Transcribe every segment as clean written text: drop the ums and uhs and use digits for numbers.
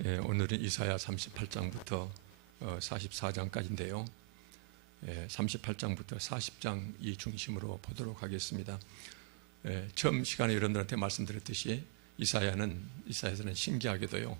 오늘은 이사야 38장부터 44장까지인데요. 38장부터 40장 이 중심으로 보도록 하겠습니다. 처음 시간에 여러분들한테 말씀드렸듯이 이사야서는 신기하게도요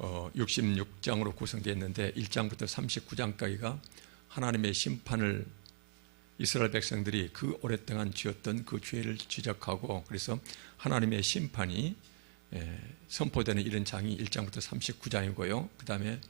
66장으로 구성되어 있는데 1장부터 39장까지가 하나님의 심판을 이스라엘 백성들이 그 오랫동안 지었던 그 죄를 지적하고, 그래서 하나님의 심판이 선포되는 이런 장이 1장부터 39장이고요. 그 다음에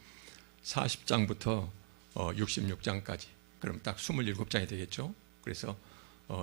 40장부터 66장까지, 그럼 딱 27장이 되겠죠. 그래서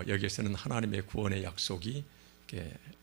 여기에서는 하나님의 구원의 약속이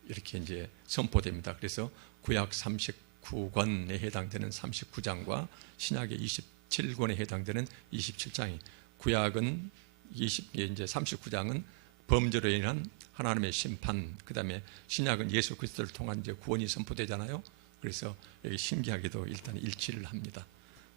이렇게 이제 선포됩니다. 그래서 구약 39권에 해당되는 39장과 신약의 27권에 해당되는 27장이, 구약은 이제 39장은 범죄로 인한 하나님의 심판, 그 다음에 신약은 예수 그리스도를 통한 이제 구원이 선포되잖아요. 그래서 여기 신기하게도 일단 일치를 합니다.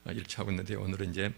일치하고 있는데, 오늘은 이제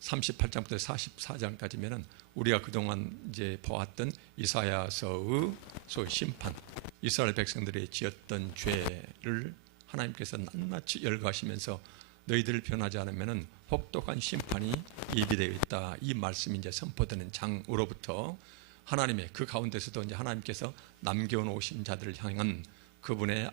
38장부터 44장까지면은 우리가 그동안 이제 보았던 이사야서의 소위 심판, 이스라엘 백성들이 지었던 죄를 하나님께서 낱낱이 열거하시면서 너희들을 변하지 않으면은 혹독한 심판이 예비되어 있다, 이 말씀이 이제 선포되는 장으로부터 하나님의 그 가운데서도 이제 하나님께서 남겨놓으신 자들을 향한 그분의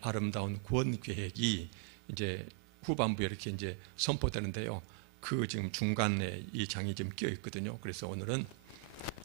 아름다운 구원 계획이 이제 후반부에 이렇게 이제 선포되는데요. 그 지금 중간에 이 장이 지금 끼어 있거든요. 그래서 오늘은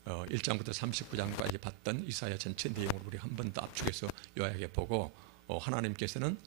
1장부터 39장까지 봤던 이사야 전체 내용을 우리 한 번 더 압축해서 요약해 보고, 하나님께서는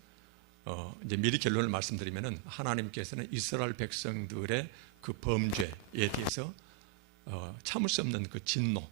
이제 미리 결론을 말씀드리면은 하나님께서는 이스라엘 백성들의 그 범죄에 대해서 참을 수 없는 그 진노,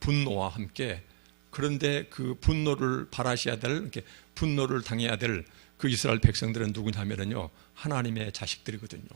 분노와 함께, 그런데 그 분노를 바라셔야 될, 이렇게 분노를 당해야 될 그 이스라엘 백성들은 누구냐면요, 하나님의 자식들이거든요.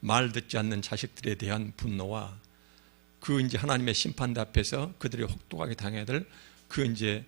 말 듣지 않는 자식들에 대한 분노와 그 이제 하나님의 심판 앞에서 그들이 혹독하게 당해야 될 그 이제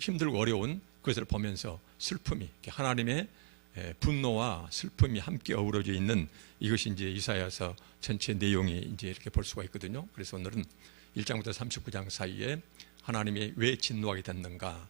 힘들고 어려운 그것을 보면서 슬픔이, 하나님의 분노와 슬픔이 함께 어우러져 있는 이것이 이제 이사야서 전체 내용이 이제 이렇게 볼 수가 있거든요. 그래서 오늘은 1장부터 39장 사이에 하나님이 왜 진노하게 됐는가,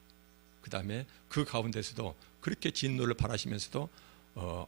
그 다음에 그 가운데서도 그렇게 진노를 바라시면서도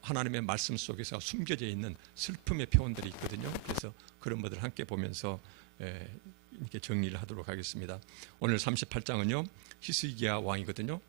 하나님의 말씀 속에서 숨겨져 있는 슬픔의 표현들이 있거든요. 그래서 그런 것들을 함께 보면서 이렇게 정리를 하도록 하겠습니다. 오늘 38장은요 히스기야 왕이거든요.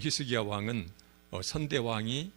히스기야 왕은 선대 왕이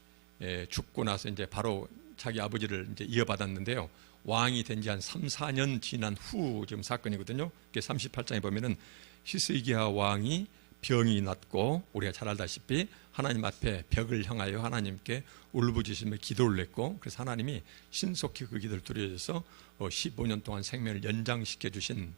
죽고 나서 이제 바로 자기 아버지를 이제 이어받았는데요. 왕이 된 지 한 3, 4년 지난 후 지금 사건이거든요. 38장에 보면은 히스기야 왕이 병이 났고, 우리가 잘 알다시피 하나님 앞에 벽을 향하여 하나님께 울부짖으며 기도를 했고, 그래서 하나님이 신속히 그 기도를 들어줘서 15년 동안 생명을 연장시켜 주신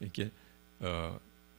이렇게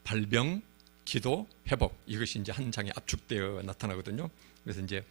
발병, 기도, 회복, 이것이 이제 한 장에 압축되어 나타나거든요. 그래서 이제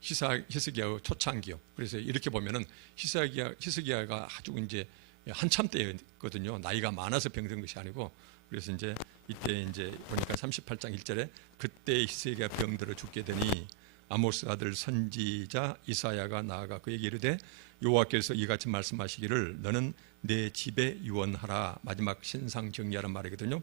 히스기야의 초창기요. 그래서 이렇게 보면은 히스기야가 아주 이제 한참 때였거든요. 나이가 많아서 병든 것이 아니고, 그래서 이제 이때 이제 보니까 38장 1절에 그때 히스기야 병들어 죽게 되니 아모스 아들 선지자 이사야가 나아가 그에게 이르되 여호와께서 이같이 말씀하시기를 너는 내 집에 유언하라. 마지막 신상 정리하란 말이거든요.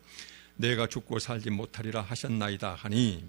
내가 죽고 살지 못하리라 하셨나이다 하니,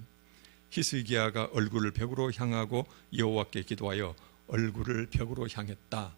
히스기야가 얼굴을 벽으로 향하고 여호와께 기도하여 얼굴을 벽으로 향했다.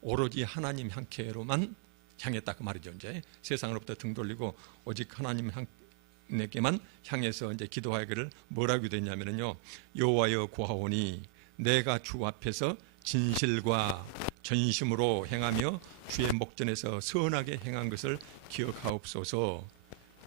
오로지 하나님 향케로만 향했다, 그 말이죠. 이제 세상으로부터 등 돌리고 오직 하나님에게만 향해서 이제 기도하기를 뭐라고 기도했냐면요, 여호와여 구하오니 내가 주 앞에서 진실과 전심으로 행하며 주의 목전에서 선하게 행한 것을 기억하옵소서.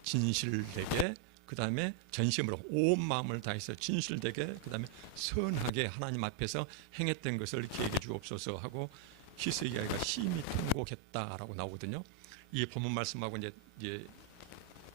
진실되게, 그 다음에 전심으로 온 마음을 다해서 진실되게, 그 다음에 선하게 하나님 앞에서 행했던 것을 기억해 주옵소서 하고 히스기야가 심히 통곡했다라고 나오거든요. 이 본문 말씀하고 이제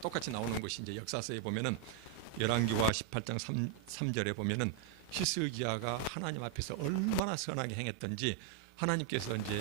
똑같이 나오는 것이 이제 역사서에 보면은 열왕기와 18장 3절에 보면은 히스기야가 하나님 앞에서 얼마나 선하게 행했던지 하나님께서 이제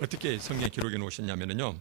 어떻게 성경에 기록해 놓으셨냐면요,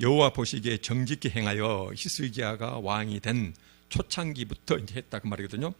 여호와 보시기에 정직히 행하여 히스기야가 왕이 된 초창기부터 이제 했다, 그 말이거든요.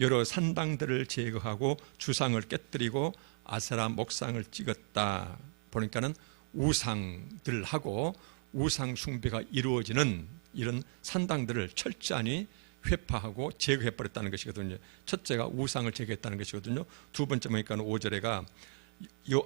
여러 산당들을 제거하고 주상을 깨뜨리고 아세라 목상을 찍었다. 보니까는 우상들하고 우상 숭배가 이루어지는 이런 산당들을 철저히 회파하고 제거해버렸다는 것이거든요. 첫째가 우상을 제거했다는 것이거든요. 두 번째 보니까 5절에가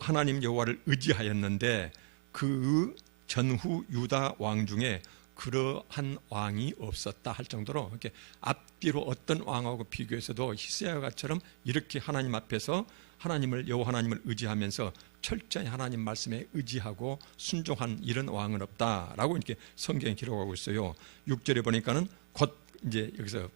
하나님 여호와를 의지하였는데 그 전후 유다 왕 중에 그러한 왕이 없었다 할 정도로 이렇게 앞뒤로 어떤 왕하고 비교해서도 히스기야처럼 이렇게 하나님 앞에서 하나님을 여호와 하나님을 의지하면서 철저히 하나님 말씀에 의지하고 순종한 이런 왕은 없다라고 이렇게 성경에 기록하고 있어요. 6절에 보니까는 곧 이제 여기서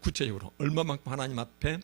구체적으로 얼마만큼 하나님 앞에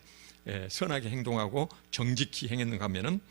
선하게 행동하고 정직히 행했는가 하면은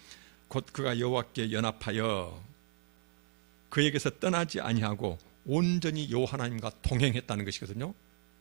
곧 그가 여호와께 연합하여 그에게서 떠나지 아니하고 온전히 여호와 하나님과 동행했다는 것이거든요.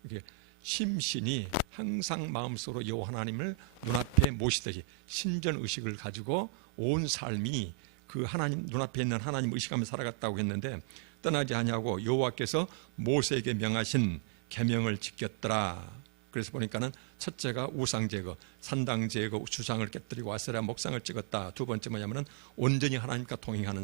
이게 심신이 항상 마음속으로 여호와 하나님을 눈앞에 모시듯이 신전 의식을 가지고 온 삶이 그 하나님 눈앞에 있는 하나님 의식하며 살아갔다고 했는데 떠나지 아니하고 여호와께서 모세에게 명하신 계명을 지켰더라. 그래서 보니까는 첫째가 우상 제거, 산당 제거, 주상을 깨뜨리고 아세라 목상을 찍었다. 두 번째 뭐냐면은 온전히 하나님과 동행하는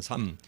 삶,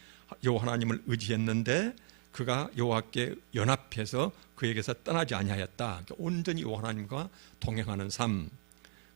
여호와 하나님을 의지했는데 그가 여호와께 연합해서 그에게서 떠나지 아니하였다. 그러니까 온전히 여호와 하나님과 동행하는 삶.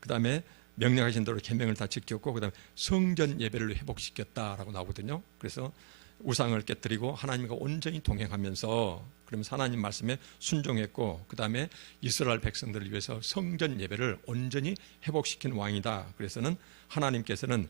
그다음에 명령하신 대로 계명을 다 지켰고 그다음에 성전 예배를 회복시켰다라고 나오거든요. 그래서 우상을 깨뜨리고 하나님과 온전히 동행하면서 그러면서 하나님 말씀에 순종했고 그다음에 이스라엘 백성들을 위해서 성전 예배를 온전히 회복시킨 왕이다. 그래서는 하나님께서는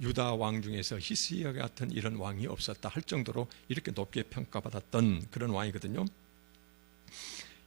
유다 왕 중에서 히스기야 같은 이런 왕이 없었다 할 정도로 이렇게 높게 평가받았던 그런 왕이거든요.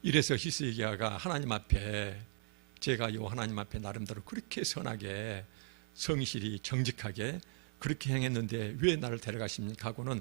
이래서 히스기야가 하나님 앞에 제가 요 하나님 앞에 나름대로 그렇게 선하게 성실히 정직하게 그렇게 행했는데 왜 나를 데려가십니까 하고는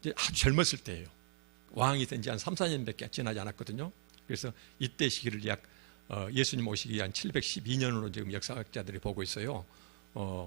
이제 아주 젊었을 때예요. 왕이 된 지 한 3, 4년밖에 지나지 않았거든요. 그래서 이때 시기를 약 예수님 오시기 한 712년으로 지금 역사학자들이 보고 있어요.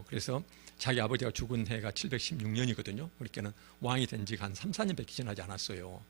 그래서 자기 아버지가 죽은 해가 716년이거든요. 그러니까는 왕이 된 지가 한 3, 4년밖에 지나지 않았어요.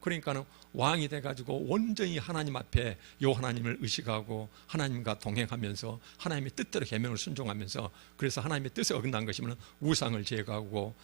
그러니까는 왕이 돼가지고 온전히 하나님 앞에 요 하나님을 의식하고 하나님과 동행하면서 하나님의 뜻대로 계명을 순종하면서 그래서 하나님의 뜻에 어긋난 것이면 우상을 제거하고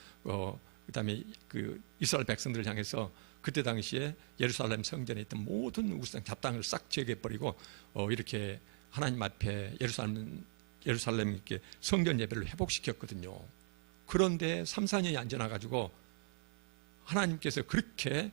그다음에 그 이스라엘 백성들을 향해서 그때 당시에 예루살렘 성전에 있던 모든 우상 잡당을 싹 제거해버리고 이렇게 하나님 앞에 예루살렘 이렇게 성전 예배를 회복시켰거든요. 그런데 3, 4년이 안 지나가지고 하나님께서 그렇게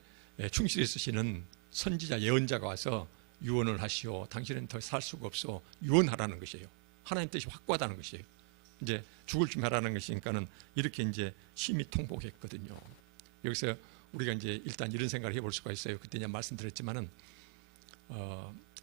충실히 쓰시는 선지자 예언자가 와서 유언을 하시오. 당신은 더 살 수가 없어. 유언하라는 것이에요. 하나님 뜻이 확고하다는 것이에요. 이제 죽을 준비하라는 것이니까는 이렇게 이제 심히 통곡했거든요. 여기서 우리가 이제 일단 이런 생각을 해볼 수가 있어요. 그때 이제 말씀드렸지만은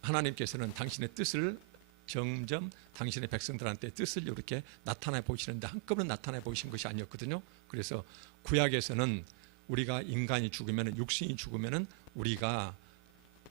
하나님께서는 당신의 뜻을 점점 당신의 백성들한테 뜻을 이렇게 나타내 보이시는데 한꺼번에 나타내 보이신 것이 아니었거든요. 그래서 구약에서는 우리가 인간이 죽으면 육신이 죽으면은 우리가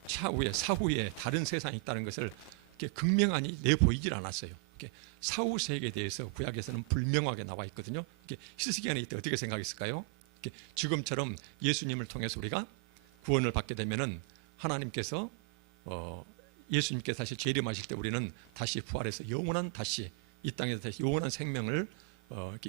사후에 다른 세상이 있다는 것을 이렇게 극명하니 내보이질 않았어요. 이렇게 사후 세계에 대해서 구약에서는 불명하게 나와 있거든요. 이렇게 히스기야는 이때 어떻게 생각했을까요? 이렇게 지금처럼 예수님을 통해서 우리가 구원을 받게 되면은 하나님께서 예수님께서 다시 재림하실 때 우리는 다시 부활해서 영원한 다시 이 땅에서 다시 영원한 생명을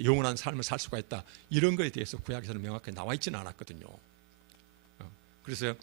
영원한 삶을 살 수가 있다. 이런 것에 대해서 구약에서는 명확하게 나와 있지는 않았거든요. 그래서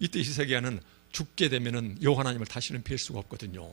이때 히스기야는 죽게 되면은 여호와 하나님을 다시는 뵐 수가 없거든요.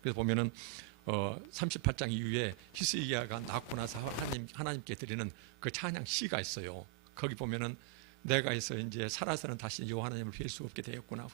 그래서 보면은 38장 이후에 히스기야가 낳고 나서 하나님께 드리는 그 찬양 시가 있어요. 거기 보면은 내가 해서 이제 살아서는 다시 여호와 하나님을 뵐 수 없게 되었구나. 막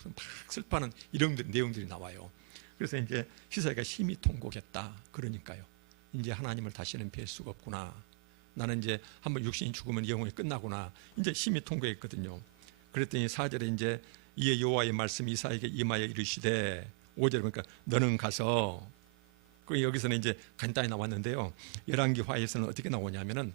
슬퍼하는 이런 내용들이 나와요. 그래서 이제 히스기야가 심히 통곡했다. 그러니까요. 이제 하나님을 다시는 뵐 수가 없구나. 나는 이제 한번 육신이 죽으면 영혼이 끝나구나. 이제 심히 통곡했거든요. 그랬더니 4절에 이제 이에 여호와의 말씀이 이사야에게 임하여 이르시되 5절에 보니까 너는 가서 여기서는 이제 간단히 나왔는데요. 열왕기화에서는 어떻게 나오냐면은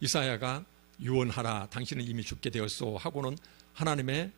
이사야가 유언하라 당신은 이미 죽게 되었소 하고는 하나님의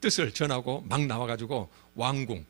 뜻을 전하고 막 나와가지고 왕궁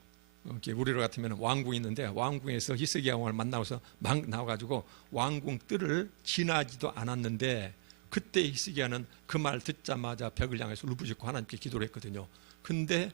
우리로 같으면 왕궁이 있는데 왕궁에서 히스기야 왕을 만나서 막 나와가지고 왕궁 뜰을 지나지도 않았는데 그때 히스기야는 그 말 듣자마자 벽을 향해서 울부짖고 하나님께 기도를 했거든요. 근데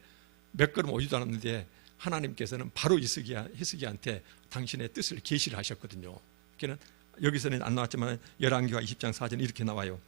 몇 걸음 오지도 않았는데 하나님께서는 바로 히스기야한테 당신의 뜻을 계시를 하셨거든요. 그러니까 여기서는 안 나왔지만 열왕기하 20장 4절에 이렇게 나와요.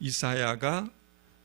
이사야가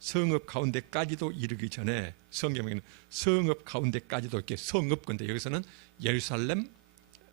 성읍 가운데까지도 이르기 전에, 성경에는 성읍 가운데까지도 이렇게 성읍, 근데 여기서는 예루살렘에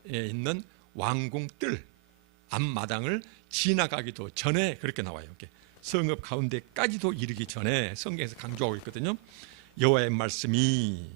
있는 왕궁 뜰 앞마당을 지나가기도 전에 그렇게 나와요. 이렇게 성읍 가운데까지도 이르기 전에 성경에서 강조하고 있거든요. 여호와의 말씀이,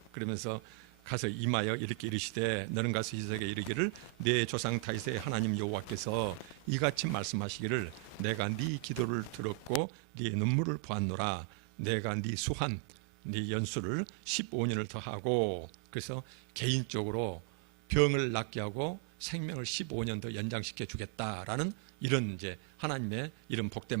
그러면서 가서 임하여 이렇게 이르시되 너는 가서 이삭에게 이르기를 내 조상 다윗의 하나님 여호와께서 이같이 말씀하시기를 내가 네 기도를 들었고 네 눈물을 보았노라. 내가 네 수한 네 연수를 15년을 더하고, 그래서 개인적으로 병을 낫게 하고 생명을 15년 더 연장시켜 주겠다라는 이런 이제 하나님의 이런 복된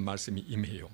말씀이 임해요.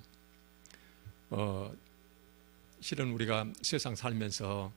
실은 우리가 세상 살면서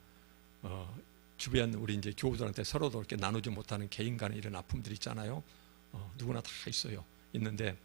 주변 우리 이제 교우들한테 서로도 이렇게 나누지 못하는 개인 간의 이런 아픔들이 있잖아요. 누구나 다 있어요. 있는데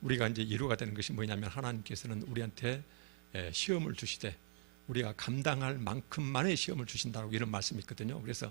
우리가 이제 이루가 되는 것이 뭐냐면, 하나님께서는 우리한테 시험을 주시되 우리가 감당할 만큼만의 시험을 주신다고 이런 말씀이 있거든요. 그래서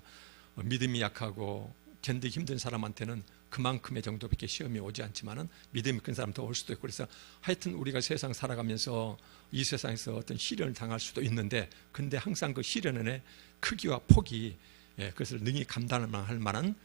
믿음이 약하고 견디기 힘든 사람한테는 그만큼의 정도밖에 시험이 오지 않지만은 믿음이 큰 사람 더 올 수도 있고, 그래서 하여튼 우리가 세상 살아가면서 이 세상에서 어떤 시련을 당할 수도 있는데, 근데 항상 그 시련의 크기와 폭이 그것을 능히 감당할 만한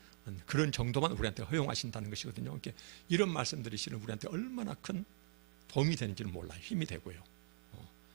그런 정도만 우리한테 허용하신다는 것이거든요. 이렇게 이런 말씀들이 실은 우리한테 얼마나 큰 도움이 되는지는 몰라요. 힘이 되고요.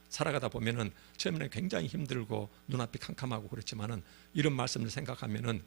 살아가다 보면은 처음에는 굉장히 힘들고 눈앞이 캄캄하고 그렇지만은 이런 말씀을 생각하면은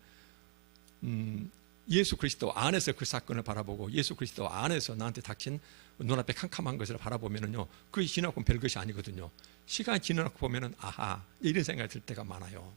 예수 그리스도 안에서 그 사건을 바라보고 예수 그리스도 안에서 나한테 닥친 눈앞에 캄캄한 것을 바라보면은요, 그게 지나고 별것이 아니거든요. 시간이 지나고 보면은 아하, 이런 생각이 들 때가 많아요.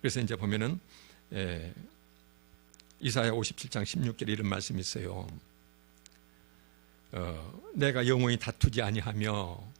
그래서 이제 보면은 이사야 57장 16절에 이런 말씀이 있어요. 내가 영원히 다투지 아니하며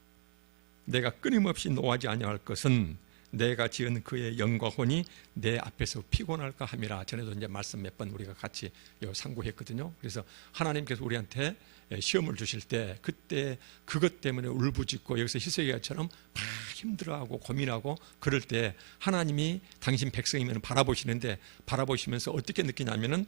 내가 끊임없이 노하지 아니할 것은 내가 지은 그의 영과 혼이 내 앞에서 피곤할까 함이라. 전에도 이제 말씀 몇 번 우리가 같이 상고했거든요. 그래서 하나님께서 우리한테 시험을 주실 때 그때 그것 때문에 울부짖고 여기서 히스기야처럼 막 힘들어하고 고민하고 그럴 때 하나님이 당신 백성이면 바라보시는데, 바라보시면서 어떻게 느끼냐면은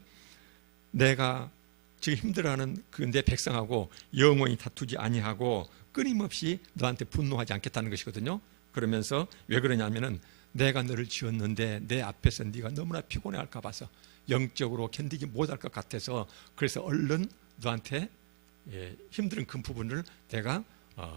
내가 지금 힘들어하는 그 내 백성하고 영원히 다투지 아니하고 끊임없이 너한테 분노하지 않겠다는 것이거든요. 그러면서 왜 그러냐면은 내가 너를 지었는데 내 앞에서 네가 너무나 피곤해할까 봐서 영적으로 견디지 못할 것 같아서 그래서 얼른 너한테 힘든 그 부분을 내가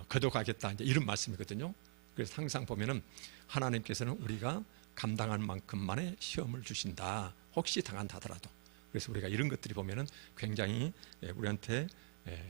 거둬가겠다, 이제 이런 말씀이거든요. 그래서 항상 보면은 하나님께서는 우리가 감당할 만큼만의 시험을 주신다, 혹시 당한다 하더라도. 그래서 우리가 이런 것들이 보면은 굉장히 우리한테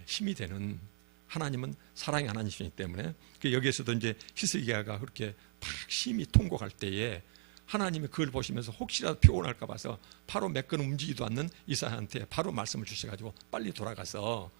힘이 되는, 하나님은 사랑의 하나님이시기 때문에 여기에서도 이제 히스기야가 그렇게 막 심히 통곡할 때에 하나님이 그걸 보시면서 혹시라도 피곤할까 봐서 바로 몇 건 움직이지도 않는 이사야한테 바로 말씀을 주셔가지고 빨리 돌아가서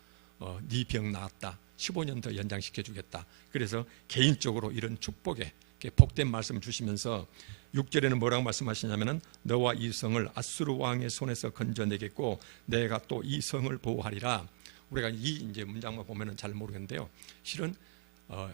네 병 나았다, 15년 더 연장시켜 주겠다. 그래서 개인적으로 이런 축복의 복된 말씀을 주시면서 6절에는 뭐라고 말씀하시냐면은 너와 이 성을 아수르 왕의 손에서 건져내겠고 내가 또 이 성을 보호하리라. 우리가 이 이제 문장만 보면은 잘 모르겠는데요. 실은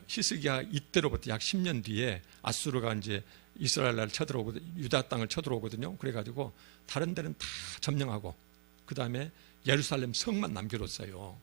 히스기야 이때로부터 약 10년 뒤에 아수르가 이제 이스라엘을 쳐들어오고 유다 땅을 쳐들어오거든요. 그래가지고 다른 데는 다 점령하고 그 다음에 예루살렘 성만 남겨뒀어요.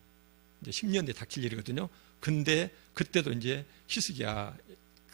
이제 10년 뒤에 닥칠 일이거든요. 근데 그때도 이제 히스기야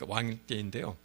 왕 때인데요.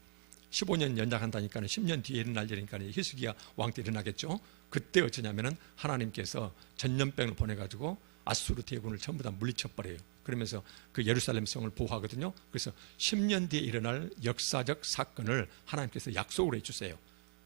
15년 연장한다니까 10년 뒤에 일어날 일이니까 히스기야 왕 때 일어나겠죠. 그때 어쩌냐면은 하나님께서 전염병을 보내가지고 아수르 대군을 전부 다 물리쳐버려요. 그러면서 그 예루살렘 성을 보호하거든요. 그래서 10년 뒤에 일어날 역사적 사건을 하나님께서 약속을 해주세요.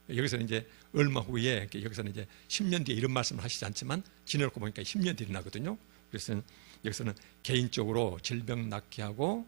여기서는 이제 얼마 후에, 여기서는 이제 10년 뒤에 이런 말씀을 하시지 않지만 지내놓고 보니까 10년 뒤에 일어나거든요. 그래서 여기서는 개인적으로 질병 낫게 하고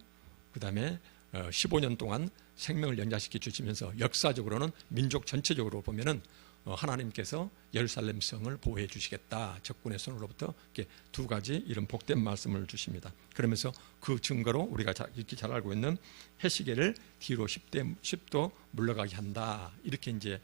그 다음에 15년 동안 생명을 연장시켜 주시면서 역사적으로는 민족 전체적으로 보면은 하나님께서 예루살렘 성을 보호해 주시겠다, 적군의 손으로부터, 이렇게 두 가지 이런 복된 말씀을 주십니다. 그러면서 그 증거로 우리가 이렇게 잘 알고 있는 해시계를 뒤로 10도 물러가게 한다, 이렇게 이제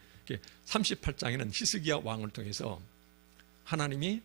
38장에는 히스기야 왕을 통해서 하나님이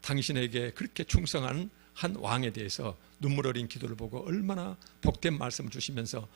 당신에게 그렇게 충성한 한 왕에 대해서 눈물 어린 기도를 보고 얼마나 복된 말씀을 주시면서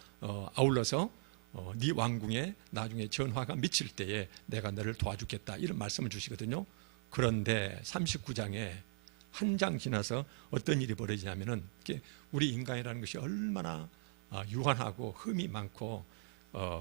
아울러서 네 왕궁에 나중에 전화가 미칠 때에 내가 너를 도와주겠다, 이런 말씀을 주시거든요. 그런데 39장에 한 장 지나서 어떤 일이 벌어지냐면은 우리 인간이라는 것이 얼마나 유한하고 흠이 많고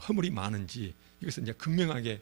허물이 많은지 이것을 이제 극명하게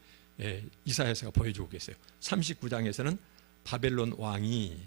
이사야서가 보여주고 계세요. 39장에서는 바벨론 왕이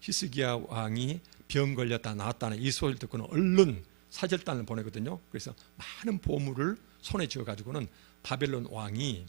히스기야 왕이 병 걸렸다 나왔다는 이 소리를 듣고는 얼른 사절단을 보내거든요. 그래서 많은 보물을 손에 쥐어가지고는 바벨론 왕이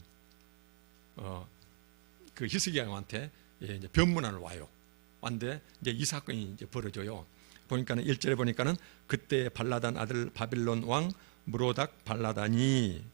그 히스기야 왕한테 이제 병문안을 와요. 왔는데 이제 이 사건이 이제 벌어져요. 보니까는 1절에 보니까는 그때 발라단 아들 바벨론 왕 무로닥 발라단이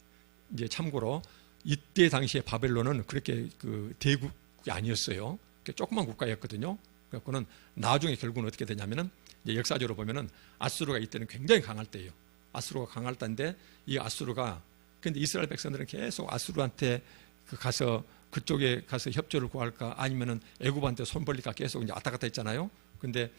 이제 참고로 이때 당시에 바벨론은 그렇게 그 대국이 아니었어요. 조그만 국가였거든요. 그래서는 나중에 결국은 어떻게 되냐면은 이제 역사적으로 보면은 아수르가 이때는 굉장히 강할 때예요. 아수르가 강할 때인데 이 아수르가 근데 이스라엘 백성들은 계속 아수르한테 가서 그쪽에 가서 협조를 구할까 아니면은 애굽한테 손 벌릴까 계속 이제 왔다 갔다 했잖아요. 근데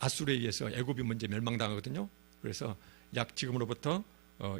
아수르에 의해서 애굽이 먼저 멸망당하거든요. 그래서 약 지금으로부터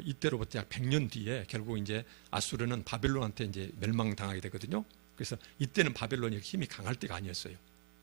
이때로부터 약 100년 뒤에 결국 이제 아수르는 바벨론한테 이제 멸망당하게 되거든요. 그래서 이때는 바벨론이 힘이 강할 때가 아니었어요.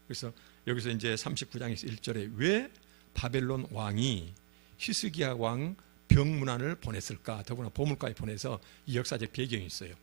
그래서 여기서 이제 39장에서 1절에 왜 바벨론 왕이 히스기야 왕 병문안을 보냈을까? 더구나 보물까지 보내서 이 역사적 배경이 있어요.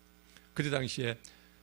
그때 당시에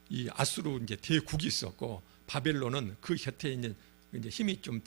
이 아수르 이제 대국이 있었고 바벨론은 그 곁에 있는 이제 힘이 좀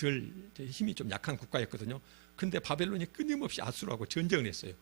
약한 국가였거든요. 근데 바벨론이 끊임없이 아수르하고 전쟁을 했어요.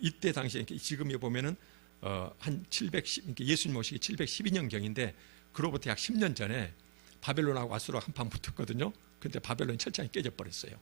이때 당시에 지금에 보면은 한 710 예수님 오시기 712년경인데 그로부터 약 10년 전에 바벨론하고 아수르가 한판 붙었거든요. 근데 바벨론이 철저히 깨져 버렸어요.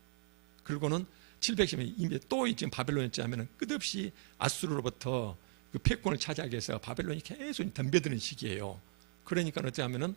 그리고는 710년 이미 또 지금 바벨론이었지 하면은 끝없이 아수르로부터 그 패권을 차지하기 위해서 바벨론이 계속 덤벼드는 시기예요. 그러니까 어찌 하면은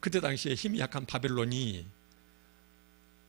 그때 당시에 힘이 약한 바벨론이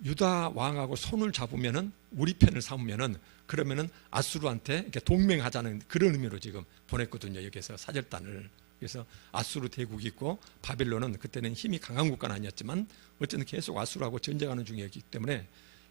유다 왕하고 손을 잡으면은 우리 편을 삼으면은 그러면은 아수르한테 이렇게 동맹하자는 그런 의미로 지금 보냈거든요. 여기서 사절단을. 그래서 아수르 대국이 있고 바벨론은 그때는 힘이 강한 국가는 아니었지만 어쨌든 계속 아수르하고 전쟁하는 중이었기 때문에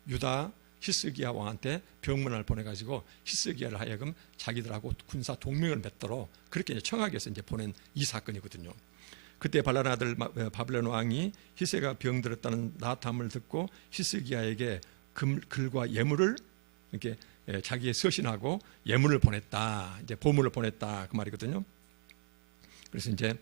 유다 히스기야 왕한테 병문안을 보내가지고 히스기야를 하여금 자기들하고 군사 동맹을 맺도록 그렇게 이제 청하기에서 이제 보낸 이 사건이거든요. 그때 발라단 아들 바벨론 왕이 히스기야가 병들었다는 나타함을 듣고 히스기야에게 글과 예물을 이렇게 자기의 서신하고 예물을 보냈다, 이제 보물을 보냈다 그 말이거든요. 그래서 이제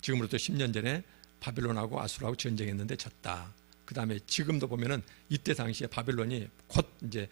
지금으로부터 10년 전에 바벨론하고 아수르하고 전쟁했는데 졌다. 그 다음에 지금도 보면은 이때 당시에 바벨론이 곧 이제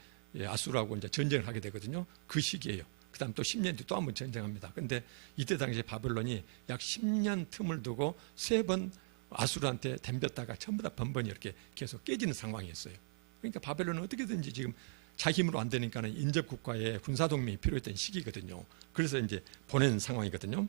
아수르하고 이제 전쟁을 하게 되거든요. 그 시기예요. 그 다음 또 10년 뒤 또 한 번 전쟁합니다. 근데 이때 당시에 바벨론이 약 10년 틈을 두고 3번 아수르한테 덤볐다가 전부 다 번번이 이렇게 계속 깨지는 상황이었어요. 그러니까 바벨론은 어떻게든지 지금 자기 힘으로 안 되니까는 인접 국가의 군사 동맹이 필요했던 시기거든요. 그래서 이제 보낸 상황이거든요.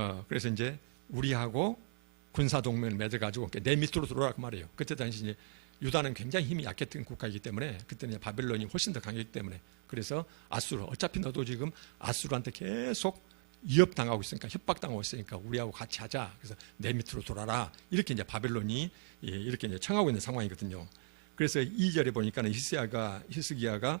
그래서 이제 우리하고 군사 동맹을 맺어가지고 내 밑으로 들어오라 그 말이에요. 그때 당시 이제 유다는 굉장히 힘이 약했던 국가이기 때문에 그때는 바벨론이 훨씬 더 강했기 때문에 그래서 아수르 어차피 너도 지금 아수르한테 계속 위협당하고 있으니까 협박당하고 있으니까 우리하고 같이 하자. 그래서 내 밑으로 돌아라. 이렇게 이제 바벨론이 이렇게 이제 청하고 있는 상황이거든요. 그래서 2절에 보니까는 히스기야가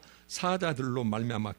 사자들로 말미암아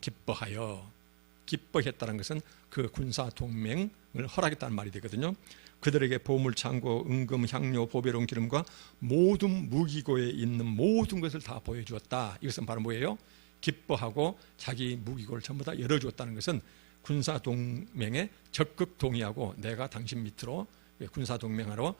기뻐했다는 것은 그 군사 동맹을 허락했다는 말이 되거든요. 그들에게 보물, 창고, 은금, 향료, 보배로운 기름과 모든 무기고에 있는 모든 것을 다 보여주었다. 이것은 바로 뭐예요? 기뻐하고 자기 무기고를 전부 다 열어주었다는 것은 군사 동맹에 적극 동의하고 내가 당신 밑으로 군사 동맹하러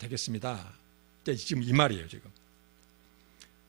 되겠습니다. 지금 이 말이에요. 지금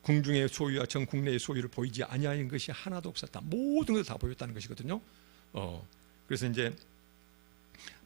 궁중의 소유와 전 국내의 소유를 보이지 아니하는 것이 하나도 없었다. 모든 것을 다 보였다는 것이거든요. 그래서 이제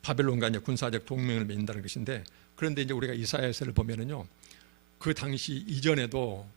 바벨론과 이제 군사적 동맹을 맺는다는 것인데 그런데 이제 우리가 이사야서를 보면은요 그 당시 이전에도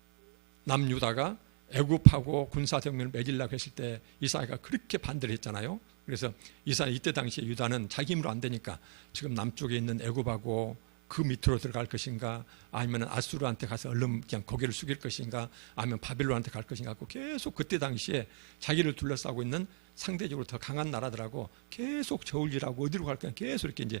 남유다가 애굽하고 군사 동맹을 맺으려고 했을 때 이사야가 그렇게 반대를 했잖아요. 그래서 이사야 이때 당시에 유다는 자기 힘으로 안 되니까 지금 남쪽에 있는 애굽하고 그 밑으로 들어갈 것인가 아니면 아수르한테 가서 얼른 그냥 고개를 숙일 것인가 아니면 바벨론한테 갈 것인가 하고 계속 그때 당시에 자기를 둘러싸고 있는 상대적으로 더 강한 나라들하고 계속 저울질하고 어디로 갈까 계속 이렇게 이제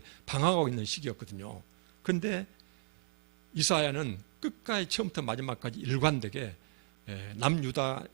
방황하고 있는 시기였거든요. 그런데 이사야는 끝까지 처음부터 마지막까지 일관되게 남유다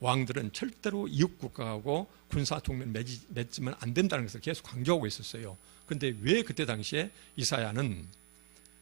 왕들은 절대로 이웃 국가하고 군사 동맹을 맺으면 안 된다는 것을 계속 강조하고 있었어요. 그런데 왜 그때 당시에 이사야는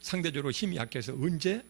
상대적으로 힘이 약해서 언제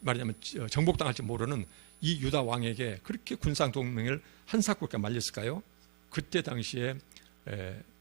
말하자면 정복당할지 모르는 이 유다 왕에게 그렇게 군사 동맹을 한사국에 말렸을까요? 그때 당시에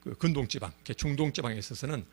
그 근동지방, 중동지방에 있어서는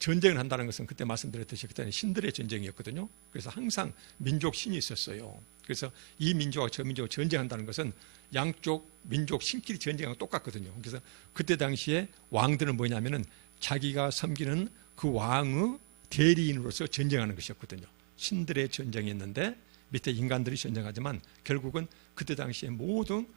전쟁을 한다는 것은 그때 말씀드렸듯이 그때는 신들의 전쟁이었거든요. 그래서 항상 민족 신이 있었어요. 그래서 이 민족과 저 민족과 전쟁한다는 것은 양쪽 민족 신끼리 전쟁하고 똑같거든요. 그래서 그때 당시에 왕들은 뭐냐면은 자기가 섬기는 그 왕의 대리인으로서 전쟁하는 것이었거든요. 신들의 전쟁이 있는데 밑에 인간들이 전쟁하지만 결국은 그때 당시에 모든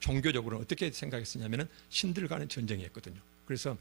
종교적으로 어떻게 생각했었냐면은 신들 간의 전쟁이었거든요. 그래서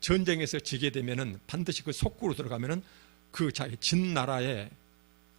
전쟁에서 지게 되면은 반드시 그 속구로 들어가면은 그 자기 진 나라의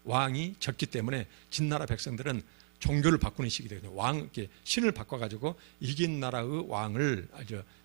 왕이 졌기 때문에 진 나라 백성들은 종교를 바꾸는 식이 되거든요. 이렇게 신을 바꿔가지고 이긴 나라의 왕을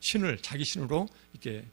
신을 자기 신으로 이렇게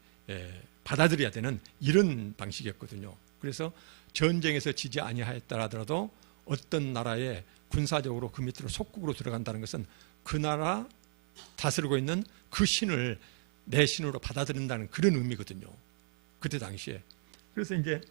받아들여야 되는 이런 방식이었거든요. 그래서 전쟁에서 지지 아니하였다 하더라도 어떤 나라에 군사적으로 그 밑으로 속국으로 들어간다는 것은 그 나라 다스리고 있는 그 신을 내 신으로 받아들인다는 그런 의미거든요. 그때 당시에. 그래서 이제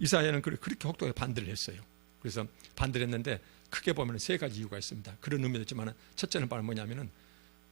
이사야는 그렇게 혹독하게 반대를 했어요. 그래서 반대를 했는데 크게 보면 세 가지 이유가 있습니다. 그런 의미도 있지만 첫째는 바로 뭐냐면은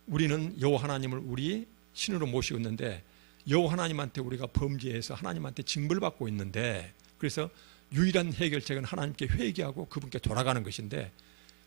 우리는 여호와 하나님을 우리 신으로 모시고 있는데 여호와 하나님한테 우리가 범죄해서 하나님한테 징벌을 받고 있는데 그래서 유일한 해결책은 하나님께 회개하고 그분께 돌아가는 것인데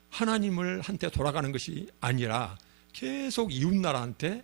하나님을 한테 돌아가는 것이 아니라 계속 이웃나라한테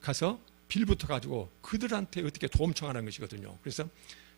가서 빌붙어 가지고 그들한테 어떻게 도움 청하는 것이거든요. 그래서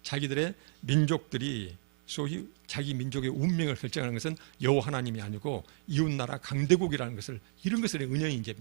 자기들의 민족들이 소위 자기 민족의 운명을 결정하는 것은 여호와 하나님이 아니고 이웃나라 강대국이라는 것을 이런 것의 은연히 이제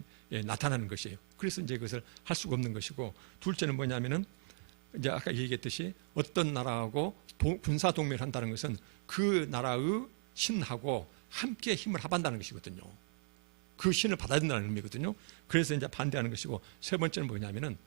나타나는 것이에요. 그래서 이제 그것을 할 수가 없는 것이고 둘째는 뭐냐면은 이제 아까 얘기했듯이 어떤 나라하고 군사 동맹을 한다는 것은 그 나라의 신하고 함께 힘을 합한다는 것이거든요. 그 신을 받아들인다는 의미거든요. 그래서 이제 반대하는 것이고 세 번째는 뭐냐면은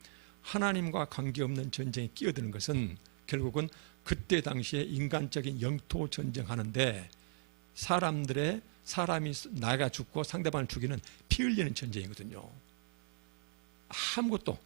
하나님과 관계없는 전쟁에 끼어드는 것은 결국은 그때 당시에 인간적인 영토 전쟁하는데 사람이 나가 죽고 상대방을 죽이는 피 흘리는 전쟁이거든요. 아무것도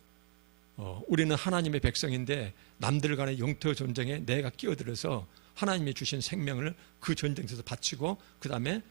우리는 하나님의 백성인데 남들 간의 영토 전쟁에 내가 끼어들어서 하나님이 주신 생명을 그 전쟁에서 바치고 그 다음에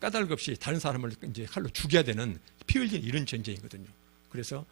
까닭없이 다른 사람을 이제 칼로 죽여야 되는 피 흘리는 이런 전쟁이거든요. 그래서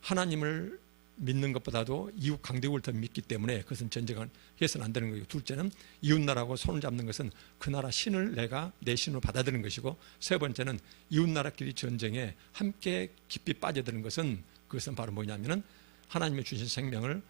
하나님을 믿는 것보다도 이웃 강대국을 더 믿기 때문에 그것은 전쟁을 해서는 안 되는 거예요. 둘째는 이웃나라하고 손을 잡는 것은 그 나라 신을 내가 내 신으로 받아들이는 것이고 세 번째는 이웃나라끼리 전쟁에 함께 깊이 빠져드는 것은 그것은 바로 뭐냐면은 하나님이 주신 생명을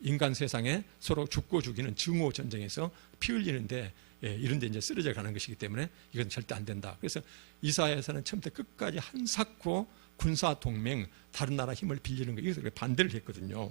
인간 세상에 서로 죽고 죽이는 증오 전쟁에서 피 흘리는데 이런 데 이제 쓰러져 가는 것이기 때문에 이건 절대 안 된다. 그래서 이사야에서는 처음부터 끝까지 한사코 군사 동맹 다른 나라 힘을 빌리는 거 이것을 반대를 했거든요.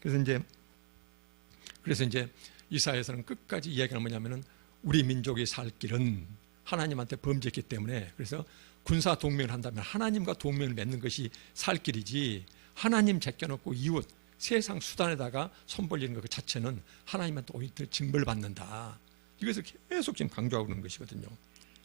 그래서 이제 이사야에서는 끝까지 이야기가 뭐냐면은 우리 민족이 살 길은 하나님한테 범죄했기 때문에 그래서 군사 동맹을 한다면 하나님과 동맹을 맺는 것이 살 길이지 하나님 제껴놓고 이웃 세상 수단에다가 손 벌리는 것 자체는 하나님한테 오히려 징벌 받는다. 이것을 계속 지금 강조하고 있는 것이거든요.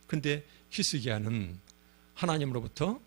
그런데 히스기야는 하나님으로부터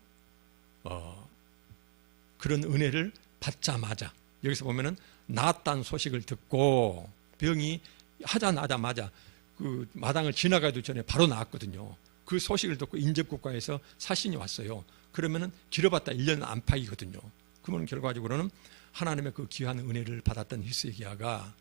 그런 은혜를 받자마자 여기서 보면은 나았다는 소식을 듣고 병이 하자마자 그 마당을 지나가도 전에 바로 나았거든요. 그 소식을 듣고 인접국가에서 사신이 왔어요. 그러면은 길어봤다 1년 안팎이거든요. 그러면 결과적으로는 하나님의 그 귀한 은혜를 받았던 히스기야가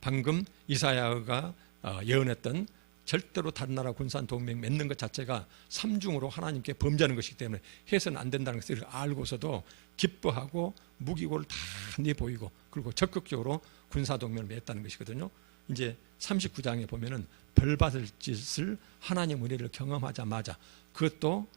방금 이사야가 예언했던 절대로 다른 나라 군사 동맹 맺는 것 자체가 삼중으로 하나님께 범죄하는 것이기 때문에 해서는 안 된다는 것을 알고서도 기뻐하고 무기고를 다 내보이고 그리고 적극적으로 군사 동맹을 맺었다는 것이거든요. 이제 39장에 보면은 벌받을 짓을 하나님 은혜를 경험하자마자 그것도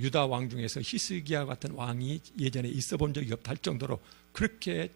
유다 왕 중에서 히스기야 같은 왕이 예전에 있어 본 적이 없다 할 정도로 그렇게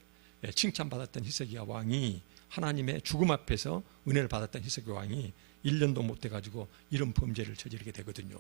칭찬받았던 히스기야 왕이 하나님의 죽음 앞에서 은혜를 받았던 히스기야 왕이 1년도 못 돼가지고 이런 범죄를 저지르게 되거든요.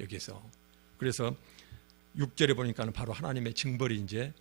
여기에서. 그래서 6절에 보니까는 바로 하나님의 징벌이 이제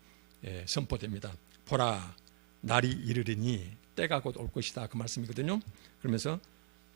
선포됩니다. 보라, 날이 이르리니 때가 곧 올 것이다. 그 말씀이거든요. 그러면서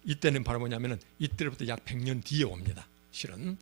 이때는 바로 뭐냐면은 이때로부터 약 100년 뒤에 옵니다. 실은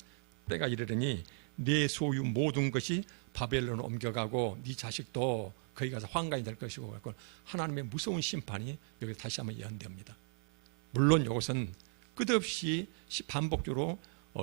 때가 이르리니 내 소유 모든 것이 바벨론으로 옮겨가고 네 자식도 거기 가서 환관이 될 것이고 하나님의 무서운 심판이 여기 다시 한번 예언됩니다. 물론 이것은 끝없이 반복적으로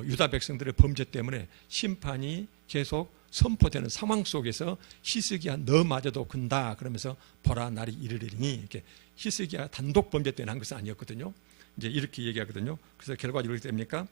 유다 백성들의 범죄 때문에 심판이 계속 선포되는 상황 속에서 히스기야 너마저도 근다 그러면서 보라 날이 이르리니 이렇게 히스기야 단독 범죄 때문에 한 것은 아니었거든요. 이제 이렇게 얘기하거든요. 그래서 결과적으로 이렇게 됩니까?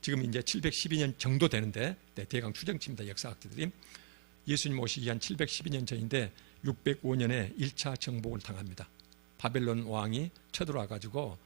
지금 이제 712년 정도 되는데 대강 추정치입니다. 역사학자들이 예수님 오시기 한 712년 전인데 605년에 1차 정복을 당합니다. 바벨론 왕이 쳐들어와 가지고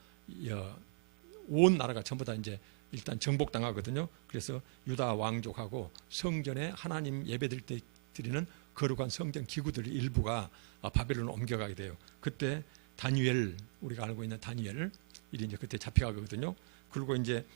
온 나라가 전부 다 이제 일단 정복당하거든요. 그래서 유다 왕족하고 성전에 하나님 예배드릴 때 드리는 거룩한 성전 기구들의 일부가 바벨론으로 옮겨가게 돼요. 그때 다니엘, 우리가 알고 있는 다니엘 일이 이제 그때 잡혀가거든요. 그리고 이제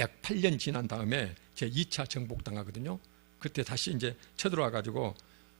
약 8년 지난 다음에 제 2차 정복당하거든요. 그때 다시 이제 쳐들어와 가지고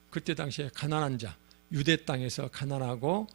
그때 당시에 가난한 자, 유대 땅에서 가난하고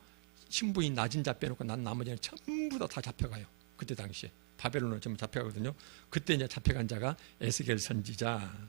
신분이 낮은 자 빼놓고 난 나머지는 전부 다 잡혀가요. 그때 당시에 바벨론으로 좀 잡혀가거든요. 그때 이제 잡혀간 자가 에스겔 선지자,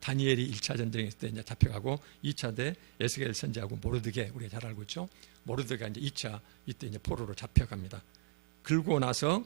다니엘이 1차 전쟁에 있을 때 이제 잡혀가고 2차 때 에스겔 선지자하고 모르드게 우리가 잘 알고 있죠. 모르드게가 이제 2차 이때 이제 포로로 잡혀갑니다. 그러고 나서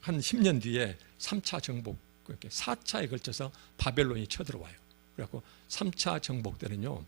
한 10년 뒤에 3차 정복, 그렇게 4차에 걸쳐서 바벨론이 쳐들어와요. 그래갖고 3차 정복 때는요,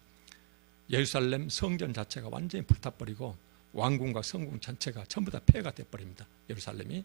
예루살렘 성전 자체가 완전히 불타버리고 왕궁과 성궁 전체가 전부 다 폐해가 돼버립니다. 예루살렘이.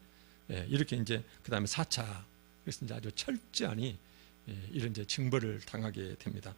이렇게 이제 그 다음에 4차, 그래서 이제 아주 철저하니 이런 이제 징벌을 당하게 됩니다.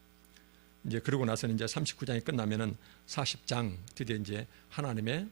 이제 그러고 나서는 이제 39장이 끝나면은 40장 드디어 이제 하나님의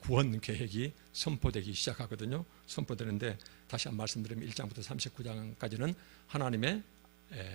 구원 계획이 선포되기 시작하거든요. 선포되는데 다시 한 말씀드리면 1장부터 39장까지는 하나님의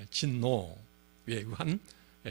진노에 의한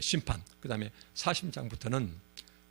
심판, 그 다음에 40장부터는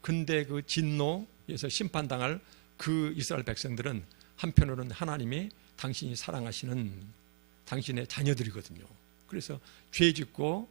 근데 그 진노에서 심판당할 그 이스라엘 백성들은 한편으로는 하나님이 당신이 사랑하시는 당신의 자녀들이거든요. 그래서 죄 짓고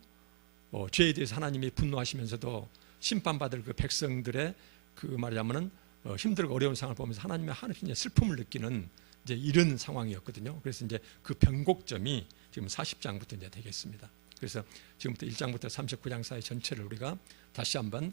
죄에 대해서 하나님이 분노하시면서도 심판받을 그 백성들의 그 말하자면은 힘들고 어려운 상황을 보면서 하나님의 한없이 슬픔을 느끼는 이제 이런 상황이었거든요. 그래서 이제 그 변곡점이 지금 40장부터 이제 되겠습니다. 그래서 지금부터 1장부터 39장 사이 전체를 우리가 다시 한번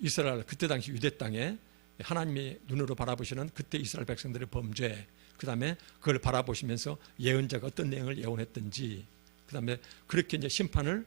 이스라엘 그때 당시 유대 땅에 하나님이 눈으로 바라보시는 그때 이스라엘 백성들의 범죄, 그 다음에 그걸 바라보시면서 예언자가 어떤 내용을 예언했던지, 그 다음에 그렇게 이제 심판을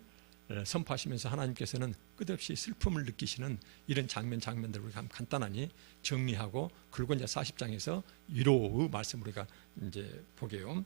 선포하시면서 하나님께서는 끝없이 슬픔을 느끼시는 이런 장면들을 우리가 간단하니 정리하고, 그리고 이제 40장에서 위로의 말씀을 우리가 이제 보게요.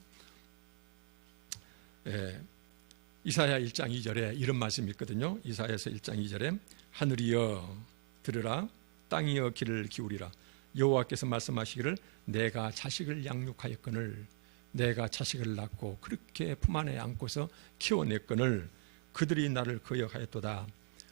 이사야 1장 2절에 이런 말씀이 있거든요. 이사야서 1장 2절에 하늘이여 들으라, 땅이여 귀를 기울이라. 여호와께서 말씀하시기를 내가 자식을 양육하였거늘, 내가 자식을 낳고 그렇게 품 안에 안고서 키워냈거늘 그들이 나를 거역하였도다.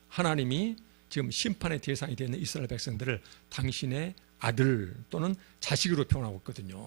하나님이 지금 심판의 대상이 되는 이스라엘 백성들을 당신의 아들 또는 자식으로 표현하고 있거든요.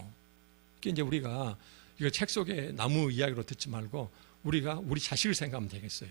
그게 이제 우리가 이거 책 속에 나무 이야기로 듣지 말고 우리가 우리 자식을 생각하면 되겠어요.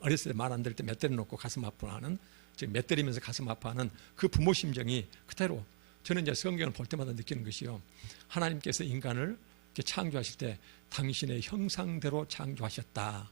어렸을 때 말 안 들을 때 몇 대를 놓고 가슴 아파하는, 지금 몇 대리면서 가슴 아파하는 그 부모 심정이 그대로 저는 이제 성경을 볼 때마다 느끼는 것이요. 하나님께서 인간을 이렇게 창조하실 때 당신의 형상대로 창조하셨다.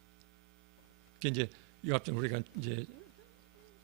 그게 이제 이 앞전 우리가 이제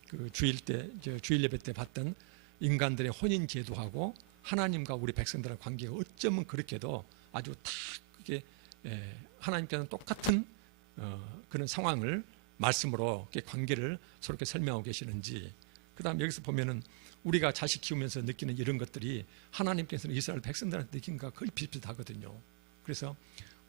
그 주일 예배 때 봤던 인간들의 혼인 제도하고 하나님과 우리 백성들의 관계가 어쩌면 그렇게도 아주 다 그게 하나님께서는 똑같은 그런 상황을 말씀으로 관계를 서로 이렇게 설명하고 계시는지, 그 다음 여기서 보면은 우리가 자식 키우면서 느끼는 이런 것들이 하나님께서는 이스라엘 백성들한테 느낀 것과 거의 비슷하거든요. 그래서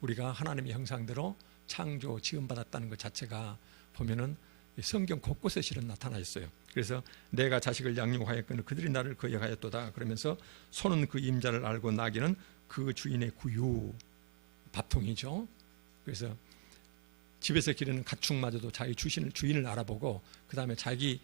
우리가 하나님의 형상대로 창조 지음받았다는 것 자체가 보면은 성경 곳곳에 실은 나타나 있어요. 그래서 내가 자식을 양육하였거늘 그들이 나를 거역하였도다. 그러면서 소는 그 임자를 알고 나귀는 그 주인의 구유, 밥통이죠. 그래서 집에서 기르는 가축마저도 자기 주인을 알아보고 그 다음에 자기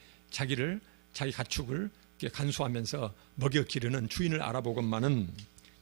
가축을 간수하면서 먹여 기르는 주인을 알아보건만은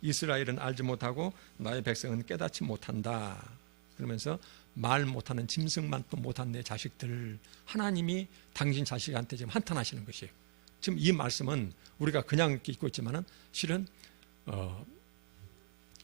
이스라엘은 알지 못하고 나의 백성은 깨닫지 못한다. 그러면서 말 못하는 짐승만도 못한 내 자식들, 하나님이 당신 자식한테 지금 한탄하시는 것이에요. 지금 이 말씀은 우리가 그냥 읽고 있지만은 실은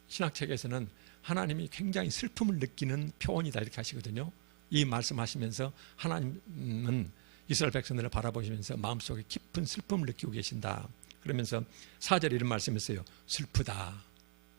신학책에서는 하나님이 굉장히 슬픔을 느끼는 표현이다 이렇게 하시거든요. 이 말씀하시면서 하나님은 이스라엘 백성들을 바라보시면서 마음속에 깊은 슬픔을 느끼고 계신다. 그러면서 4절에 이런 말씀했어요. 슬프다.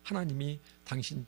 하나님이 당신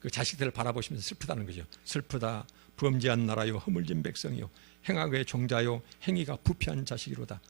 그 자식들을 바라보시면서 슬프다는 거죠. 슬프다. 범죄한 나라요 허물진 백성이요 행악의 종자요 행위가 부패한 자식이로다.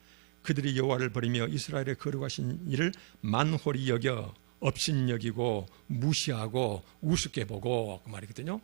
그들이 여호와를 버리며 이스라엘의 거룩하신 일을 만홀히 여겨 업신여기고 무시하고 우습게 보고 그 말이거든요.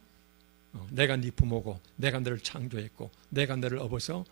내가 네 부모고 내가 너를 창조했고 내가 너를 업어서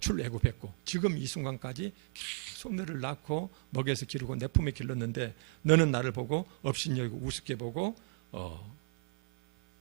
출애굽했고 지금 이 순간까지 계속 너를 낳고 먹여서 기르고 내 품에 길렀는데 너는 나를 보고 업신여기고 우습게 보고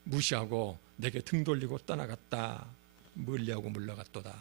무시하고 내게 등 돌리고 떠나갔다. 멀리하고 물러갔도다.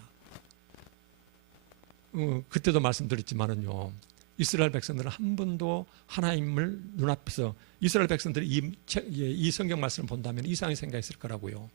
그때도 말씀드렸지만은요, 이스라엘 백성들은 한 번도 하나님을 눈앞에서 이스라엘 백성들이 이 성경 말씀을 본다면 이상하게 생각했을 거라고요.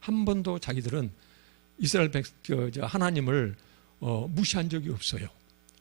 한 번도 자기들은 이스라엘 하나님을 무시한 적이 없어요.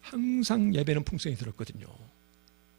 항상 예배는 풍성히 들었거든요.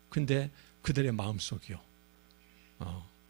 근데 그들의 마음속이요.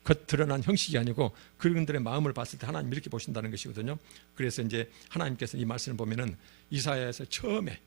겉 드러난 형식이 아니고 그분들의 마음을 봤을 때 하나님 이렇게 보신다는 것이거든요. 그래서 이제 하나님께서 이 말씀을 보면은 이사야에서 처음에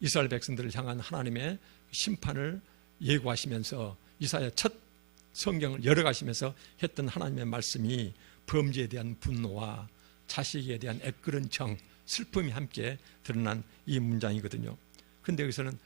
이스라엘 백성들을 향한 하나님의 심판을 예고하시면서 이사야 첫 성경을 열어가시면서 했던 하나님의 말씀이 범죄에 대한 분노와 자식에 대한 애끓은 정, 슬픔이 함께 드러난 이 문장이거든요. 그런데 여기서는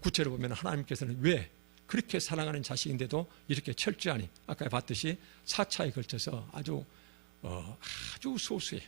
구체로 보면 하나님께서는 왜 그렇게 사랑하는 자식인데도 이렇게 철저하니 아까 봤듯이 4차에 걸쳐서 아주 소수의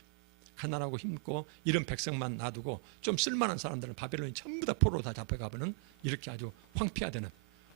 가난하고 힘없고 이런 백성만 놔두고 좀 쓸만한 사람들은 바벨론이 전부 다 포로로 다 잡혀가버는 이렇게 아주 황폐화되는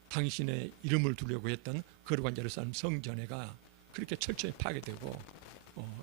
당신의 이름을 두려고 했던 거룩한 예루살렘 성전회가 그렇게 철저히 파괴되고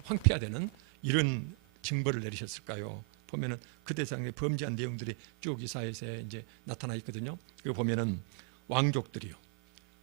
황폐화되는 이런 징벌을 내리셨을까요? 보면은 그 대상에 범죄한 내용들이 쭉 이사야서에 이제 나타나 있거든요. 그거 보면은 왕족들이요.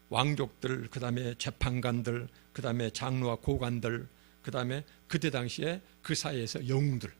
왕족들, 그 다음에 재판관들, 그 다음에 장로와 고관들, 그 다음에 그때 당시에 그 사이에서 영웅들.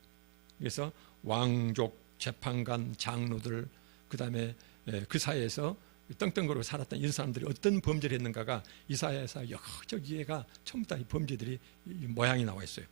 그래서 왕족, 재판관, 장로들, 그 다음에 그 사이에서 떵떵거리고 살았던 이런 사람들이 어떤 범죄를 했는가가 이사야서 여기저기가 전부 다 이 범죄들이 모양이 나와 있어요.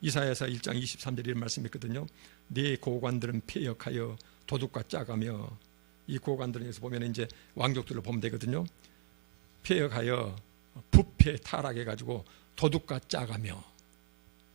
이사야서 1장 23절에 이런 말씀이 있거든요. 네 고관들은 패역하여 도둑과 짜가며 이 고관들에서 보면 이제 왕족들을 보면 되거든요. 패역하여 부패 타락해가지고 도둑과 짜가며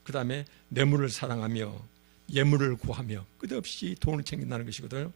그 다음에 뇌물을 사랑하며 예물을 구하며 끝없이 돈을 챙긴다는 것이거든요.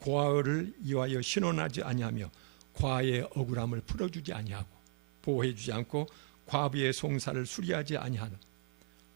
고아를 이와여 신원하지 아니하며 과의 억울함을 풀어주지 아니하고 보호해주지 않고 과부의 송사를 수리하지 아니하는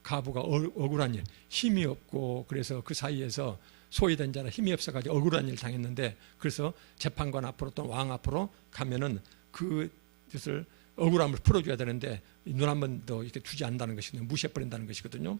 가부가 억울한 일, 힘이 없고 그래서 그 사이에서 소외된 자라 힘이 없어가지고 억울한 일을 당했는데 그래서 재판관 앞으로 또는 왕 앞으로 가면은 그것을 억울함을 풀어줘야 되는데 눈 한 번 더 이렇게 주지 않는다는 것이거든요. 무시해버린다는 것이거든요.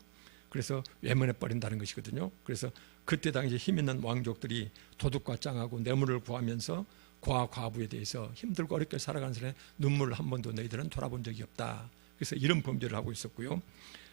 그래서 외면해버린다는 것이거든요. 그래서 그때 당시 힘 있는 왕족들이 도둑과 짱하고 뇌물을 구하면서 과부에 대해서 힘들고 어렵게 살아가는 사람의 눈물을 한 번도 너희들은 돌아본 적이 없다. 그래서 이런 범죄를 하고 있었고요.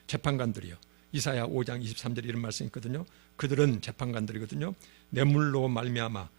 재판관들이요. 이사야 5장 23절에 이런 말씀이 있거든요. 그들은 재판관들이거든요. 뇌물로 말미암아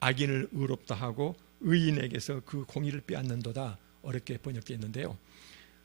악인을 의롭다 하고 의인에게서 그 공의를 빼앗는도다. 어렵게 번역되어 있는데요.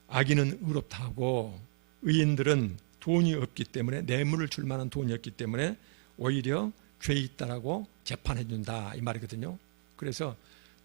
악인은 의롭다 하고 의인들은 돈이 없기 때문에 뇌물을 줄 만한 돈이 없기 때문에 오히려 죄 있다라고 재판해 준다 이 말이거든요. 그래서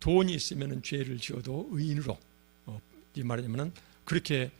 돈이 있으면 죄를 지어도 의인으로 이 말이냐면은 그렇게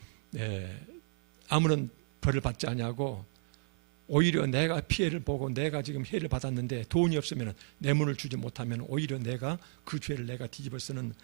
아무런 벌을 받지 않냐고 오히려 내가 피해를 보고 내가 지금 해를 받았는데 돈이 없으면 뇌물을 주지 못하면 오히려 내가 그 죄를 내가 뒤집어 쓰는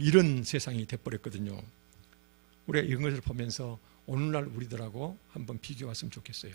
이런 세상이 돼버렸거든요. 우리가 이런 것을 보면서 오늘날 우리들하고 한번 비교했으면 좋겠어요.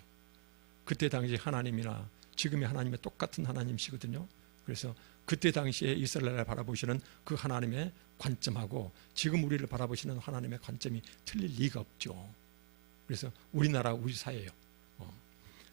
그때 당시 하나님이나 지금의 하나님의 똑같은 하나님이시거든요. 그래서 그때 당시에 이스라엘을 바라보시는 그 하나님의 관점하고 지금 우리를 바라보시는 하나님의 관점이 틀릴 리가 없죠. 그래서 우리나라 우리 사회예요.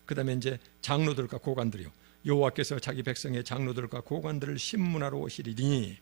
그 다음에 이제 장로들과 고관들이요. 여호와께서 자기 백성의 장로들과 고관들을 신문하러 오시리니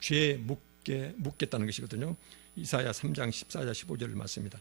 죄에 묻겠다는 것이거든요. 이사야 3장 14절 15절을 말씀입니다.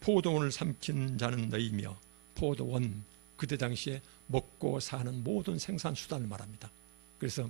포도원을 삼킨 자는 너희며 포도원 그때 당시에 먹고 사는 모든 생산 수단을 말합니다. 그래서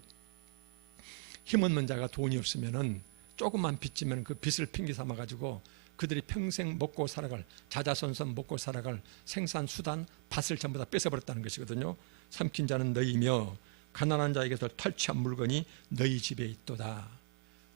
힘없는 자가 돈이 없으면은 조금만 빚지면 그 빚을 핑계 삼아 가지고 그들이 평생 먹고 살아갈, 자자손손 먹고 살아갈 생산 수단, 밭을 전부 다 뺏어버렸다는 것이거든요. 삼킨 자는 너희며 가난한 자에게서 탈취한 물건이 너희 집에 있도다.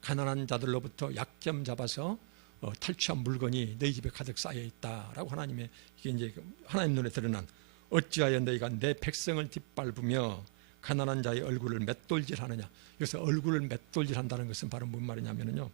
가난한 자들로부터 약점 잡아서 탈취한 물건이 너희 집에 가득 쌓여 있다라고 하나님의, 이게 이제 하나님 눈에 드러난, 어찌하여 너희가 내 백성을 뒷밟으며 가난한 자의 얼굴을 맷돌질하느냐. 여기서 얼굴을 맷돌질한다는 것은 바로 뭔 말이냐면요,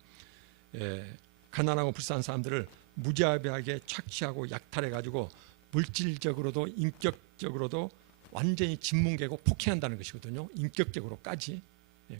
가난하고 불쌍한 사람들을 무자비하게 착취하고 약탈해가지고 물질적으로도 인격적으로도 완전히 짓뭉개고 폭행한다는 것이거든요. 인격적으로까지.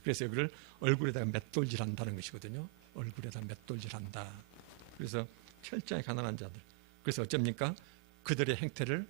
그래서 여기를 얼굴에다가 맷돌질한다는 것이거든요. 얼굴에다 맷돌질한다. 그래서 철저히 가난한 자들. 그래서 어쩝니까? 그들의 행태를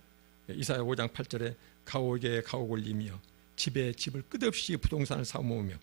이사야 5장 8절에 가옥에 가옥을 이며 집에 집을 끝없이 부동산을 사모으며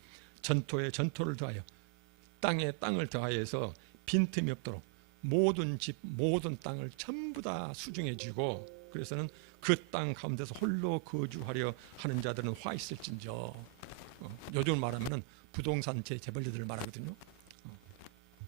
전토에 전토를 더하여 땅에 땅을 더하여서 빈틈이 없도록 모든 집 모든 땅을 전부 다 수중해 주고, 그래서는 그 땅 가운데서 홀로 거주하려 하는 자들은 화 있을진저. 요즘 말하면은 부동산 재벌들을 말하거든요.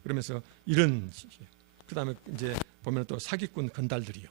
그러면서 이런, 그 다음에 이제 보면 또 사기꾼 건달들이요.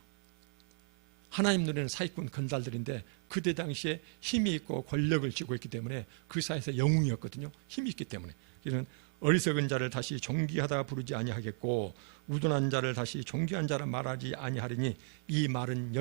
하나님 눈에는 사기꾼 건달들인데 그때 당시에 힘이 있고 권력을 쥐고 있기 때문에 그 사이에서 영웅이었거든요. 힘이 있기 때문에. 이런 어리석은 자를 다시 존귀하다 부르지 아니하겠고 우둔한 자를 다시 존귀한 자라 말하지 아니하리니, 이 말은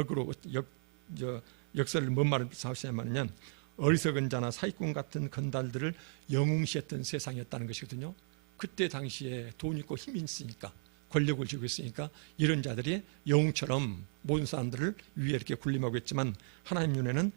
역설을 뭔 말을 사시냐면 어리석은 자나 사기꾼 같은 건달들을 영웅시했던 세상이었다는 것이거든요. 그때 당시에 돈 있고 힘이 있으니까, 권력을 쥐고 있으니까 이런 자들이 영웅처럼 모든 사람들을 위에 이렇게 군림하고 있지만, 하나님 눈에는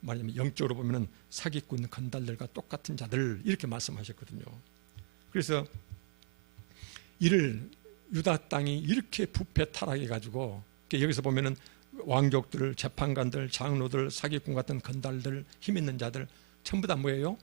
말하자면 영적으로 보면은 사기꾼 건달들과 똑같은 자들, 이렇게 말씀하셨거든요. 그래서 이를 유다 땅이 이렇게 부패 타락해 가지고, 여기서 보면은 왕족들, 재판관들, 장로들, 사기꾼 같은 건달들, 힘 있는 자들 전부 다 뭐예요?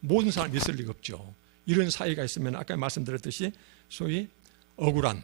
모든 사람이 있을 리가 없죠. 이런 사이가 있으면 아까 말씀드렸듯이 소위 억울한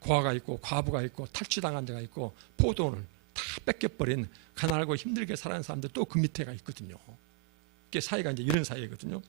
고아가 있고 과부가 있고 탈취당한 자가 있고 포도원을 다 뺏겨버린 가난하고 힘들게 살아가는 사람들 또 그 밑에가 있거든요. 그게 사이가 이제 이런 사이거든요.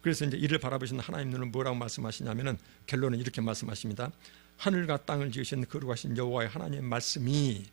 그래서 이제 이를 바라보시는 하나님 눈은 뭐라고 말씀하시냐면은 결론은 이렇게 말씀하십니다. 하늘과 땅을 지으신 거룩하신 여호와의 하나님의 말씀이,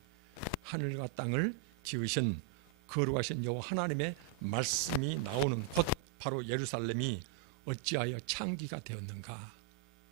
하늘과 땅을 지으신 거룩하신 여호와 하나님의 말씀이 나오는 곳, 바로 예루살렘이 어찌하여 창기가 되었는가.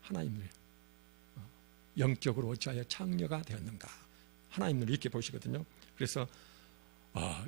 하나님을 영적으로 어찌하여 창녀가 되었는가. 하나님을 이렇게 보시거든요. 그래서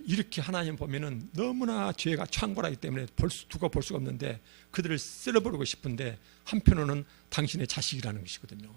이렇게 하나님 보면은 너무나 죄가 창궐하기 때문에 두고 볼 수가 없는데 그들을 쓸어버리고 싶은데 한편으로는 당신의 자식이라는 것이거든요.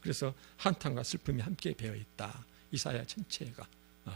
그래서 한탄과 슬픔이 함께 배어 있다. 이사야 전체가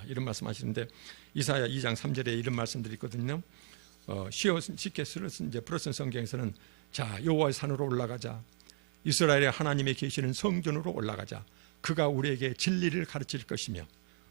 이런 말씀하시는데, 이사야 2장 3절에 이런 말씀들이 있거든요. 쉽게 이제 풀어쓴 성경에서는 자, 여호와의 산으로 올라가자. 이스라엘의 하나님의 계시는 성전으로 올라가자. 그가 우리에게 진리를 가르칠 것이며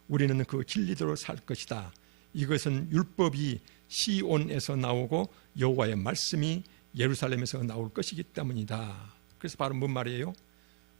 우리는 그 진리대로 살 것이다. 이것은 율법이 시온에서 나오고 여호와의 말씀이 예루살렘에서 나올 것이기 때문이다. 그래서 바로 뭔 말이에요?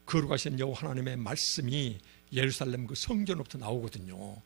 거룩하신 여호와 하나님의 말씀이 예루살렘 그 성전으로부터 나오거든요.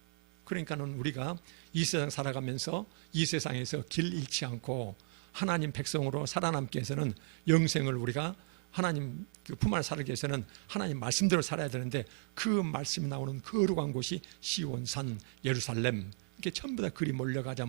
그러니까는 우리가 이 세상 살아가면서 이 세상에서 길 잃지 않고 하나님 백성으로 살아남기 위해서는 영생을 우리가 하나님 그 품 안에 살기 위해서는 하나님 말씀대로 살아야 되는데, 그 말씀이 나오는 거룩한 곳이 시온산 예루살렘, 이렇게 전부 다 그리 몰려가자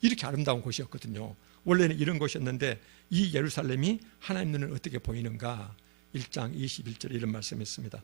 이렇게 아름다운 곳이었거든요. 원래는 이런 곳이었는데 이 예루살렘이 하나님 눈에 어떻게 보이는가. 1장 21절에 이런 말씀이 있습니다.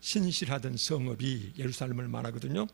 신실하던 성읍이 예루살렘을 말하거든요.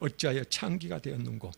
어찌하여 창기가 되었는고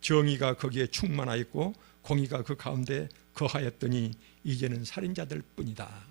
정의가 거기에 충만하였고 공의가 그 가운데 거하였더니 이제는 살인자들 뿐이다.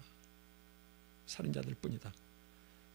살인자들 뿐이다.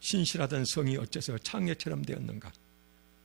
신실하던 성이 어째서 창녀처럼 되었는가.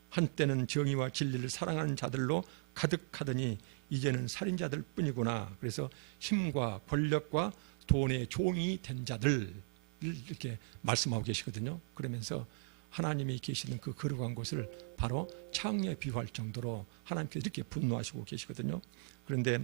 한때는 정의와 진리를 사랑하는 자들로 가득하더니 이제는 살인자들 뿐이구나. 그래서 힘과 권력과 돈의 종이 된 자들, 이렇게 말씀하고 계시거든요. 그러면서 하나님이 계시는 그 거룩한 곳을 바로 창녀에 비유할 정도로 하나님께서 이렇게 분노하시고 계시거든요. 그런데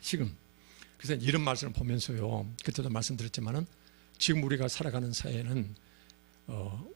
지금 그래서 이런 말씀을 보면서요, 그때도 말씀드렸지만은 지금 우리가 살아가는 사회는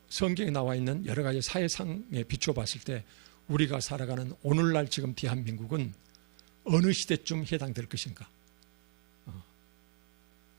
성경에 나와 있는 여러 가지 사회상에 비추어 봤을 때 우리가 살아가는 오늘날 지금 대한민국은 어느 시대쯤 해당될 것인가.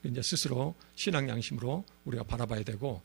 이제 스스로 신앙 양심으로 우리가 바라봐야 되고,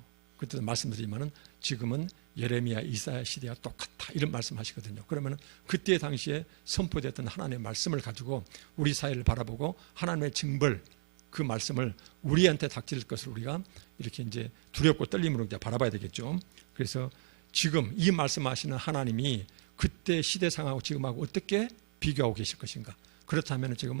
그때도 말씀드리지만은 지금은 예레미야, 이사야 시대와 똑같다 이런 말씀하시거든요. 그러면 그때 당시에 선포됐던 하나님의 말씀을 가지고 우리 사회를 바라보고 하나님의 징벌, 그 말씀을 우리한테 닥칠 것을 우리가 이렇게 이제 두렵고 떨림으로 이제 바라봐야 되겠죠. 그래서 지금 이 말씀하시는 하나님이 그때 시대 상하고 지금하고 어떻게 비교하고 계실 것인가? 그렇다면 지금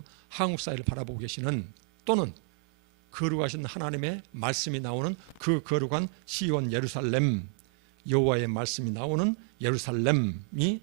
한국 사회를 바라보고 계시는, 또는 거룩하신 하나님의 말씀이 나오는 그 거룩한 시온 예루살렘, 여호와의 말씀이 나오는 예루살렘이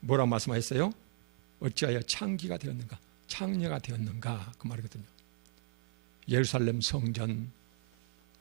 뭐라고 말씀하셨어요? 어찌하여 창기가 되었는가? 창녀가 되었는가? 그 말이거든요. 예루살렘 성전,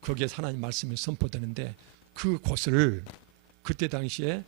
거기에 하나님 말씀이 선포되는데 그 곳을 그때 당시에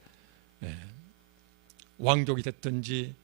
왕족이 됐든지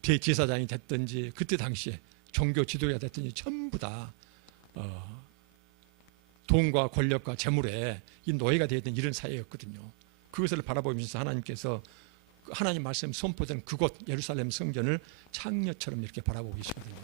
대제사장이 됐든지 그때 당시에 종교 지도자가 됐든지 전부 다 돈과 권력과 재물에 이 노예가 되어 있는 이런 사회였거든요. 그것을 바라보면서 하나님께서 하나님 말씀 선포된 그곳 예루살렘 성전을 창녀처럼 이렇게 바라보고 계시거든요.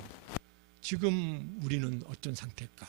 지금 우리는 어떤 상태일까?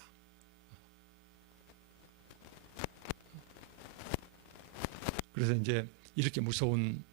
그래서 이제 이렇게 무서운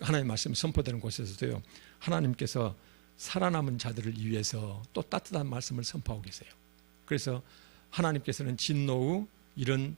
하나님 말씀 선포되는 곳에서도요, 하나님께서 살아남은 자들을 위해서 또 따뜻한 말씀을 선포하고 계세요. 그래서 하나님께서는 진노의 이런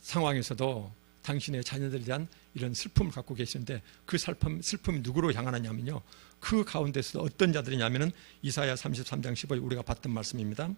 상황에서도 당신의 자녀들에 대한 이런 슬픔을 갖고 계시는데, 그 슬픔이 누구로 향하느냐면요, 그 가운데서도 어떤 자들이냐면은 이사야 33장 15절 우리가 봤던 말씀입니다.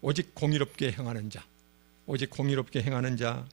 오직 공의롭게 행하는 자, 오직 공의롭게 행하는 자,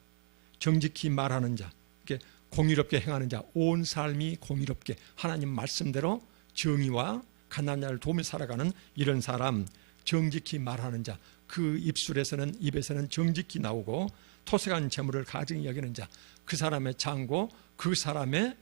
정직히 말하는 자, 이렇게 공의롭게 행하는 자, 온 삶이 공의롭게 하나님 말씀대로 정의와 가난한 자를 도우며 살아가는 이런 사람, 정직히 말하는 자, 그 입에서는 정직히 나오고 토색한 재물을 가증히 여기는 자, 그 사람의 창고, 그 사람의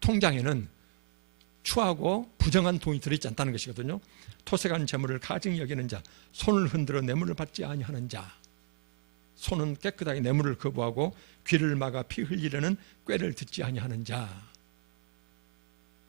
통장에는 추하고 부정한 돈이 들어있지 않다는 것이거든요. 토색한 재물을 가증히 여기는 자, 손을 흔들어 뇌물을 받지 아니하는 자, 손은 깨끗하게 뇌물을 거부하고 귀를 막아 피 흘리려는 꾀를 듣지 아니하는 자,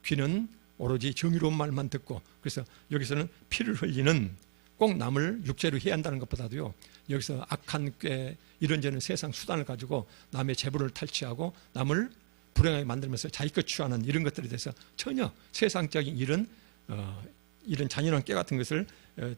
귀는 오로지 정의로운 말만 듣고, 그래서 여기서는 피를 흘리는, 꼭 남을 육체로 해한다는 것보다도요, 여기서 악한 꾀, 이런저런 세상 수단을 가지고 남의 재물을 탈취하고 남을 불행하게 만들면서 자기 것 취하는 이런 것들에 대해서 전혀 세상적인 이런 잔인한 꾀 같은 것을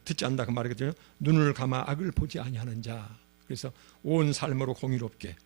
듣지 않는다 그 말이거든요. 눈을 감아 악을 보지 아니하는 자, 그래서 온 삶으로 공의롭게,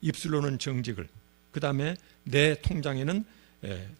입술로는 정직을, 그 다음에 내 통장에는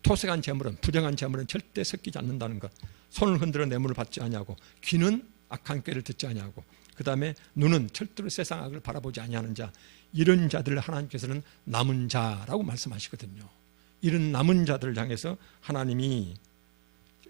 토색한 재물은, 부정한 재물은 절대 섞이지 않는다는 것, 손을 흔들어 뇌물을 받지 아니하고, 귀는 악한 꾀를 듣지 아니하고, 그 다음에 눈은 절대로 세상 악을 바라보지 아니하는 자, 이런 자들을 하나님께서는 남은 자라고 말씀하시거든요. 이런 남은 자들을 향해서 하나님이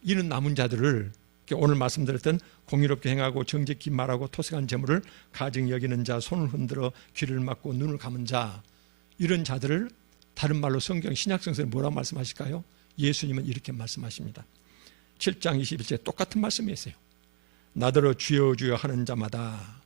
이런 남은 자들을, 오늘 말씀드렸던 공의롭게 행하고 정직히 말하고 토색한 재물을 가증히 여기는 자, 손을 흔들어 귀를 막고 눈을 감은 자, 이런 자들을 다른 말로 성경 신약성서에 뭐라고 말씀하실까요? 예수님은 이렇게 말씀하십니다. 7장 21절 똑같은 말씀이었어요. 나더러 주여 주여 하는 자마다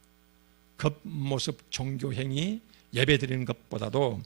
겉모습 종교행위 예배드리는 것보다도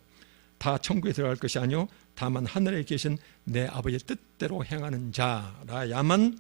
다 천국에 들어갈 것이 아니요 다만 하늘에 계신 내 아버지의 뜻대로 행하는 자라야만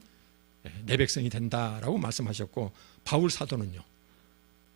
내 백성이 된다라고 말씀하셨고, 바울 사도는요,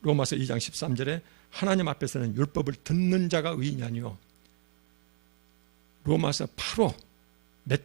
로마서 2장 13절에 하나님 앞에서는 율법을 듣는 자가 의인이 아니요, 로마서 바로 몇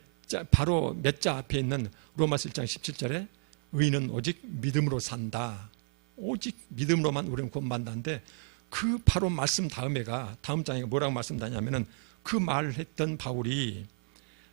자 앞에 있는 로마서 1장 17절에 의인은 오직 믿음으로 산다, 오직 믿음으로만 우리는 구원받는다는데, 그 바로 말씀 다음 장에 뭐라고 말씀하냐면은, 그 말을 했던 바울이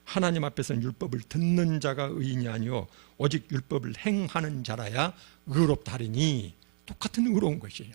하나님 앞에서는 율법을 듣는 자가 의인이 아니요 오직 율법을 행하는 자라야 의롭다 하리니, 똑같은 의로운 것이에요.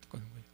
똑같은 거예요.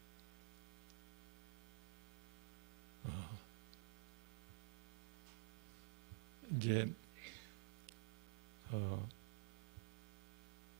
이제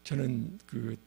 저는 그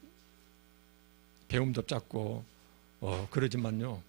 배움도 짧고 그러지만요,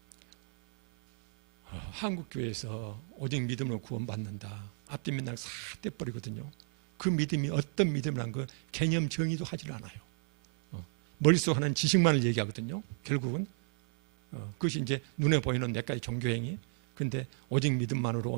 한국 교회에서 오직 믿음으로 구원받는다, 앞뒤 맨날 싹 떼버리거든요. 그 믿음이 어떤 믿음이란 그 개념 정의도 하질 않아요. 머릿속 하는 지식만을 얘기하거든요. 결국은 그것이 이제 눈에 보이는 몇 가지 종교행위. 근데 오직 믿음만으로.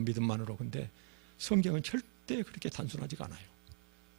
근데 성경은 절대 절대 그렇게 단순하지가 않아요.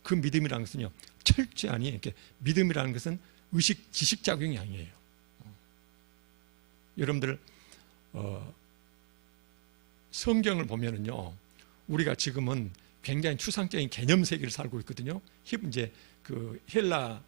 그 믿음이라는 것은요, 철저하니 이렇게 믿음이라는 것은 의식, 지식작용이 아니에요. 여러분들 성경을 보면은요, 우리가 지금은 굉장히 추상적인 개념 세계를 살고 있거든요. 이제 그 헬라,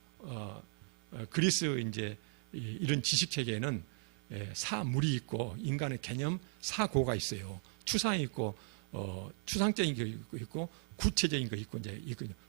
그리스 이제 이런 지식 세계에는 사물이 있고 인간의 개념 사고가 있어요. 추상이 있고 추상적인 게 있고 구체적인 거 있고 이제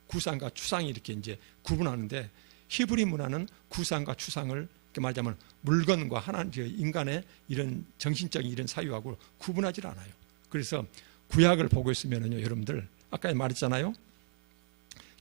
구상과 추상이 이렇게 이제 구분하는데, 히브리 문화는 구상과 추상을 이렇게 말하자면 물건과 하나님, 인간의 이런 정신적인 이런 사유하고 구분하지 않아요. 그래서 구약을 보고 있으면은요, 여러분들 아까 말했잖아요.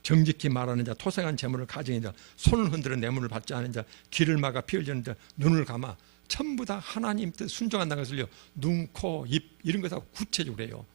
정직히 말하는 자, 토색한 재물을 가정인 자, 손을 흔들어 뇌물을 받지 않은 자, 귀를 막아 피 흘리는 자, 눈을 감아, 전부 다 하나님 뜻 순종한다는 것을요, 눈, 코, 입 이런 것하고 구체적으로 해요.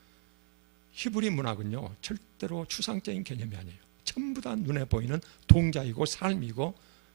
히브리 문학은요, 절대로 추상적인 개념이 아니에요. 전부 다 눈에 보이는 동작이고 삶이고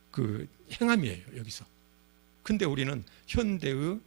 그 행함이에요, 여기서. 근데 우리는 현대의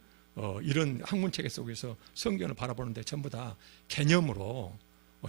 이런 학문체계 속에서 성경을 바라보는데 전부 다 개념으로,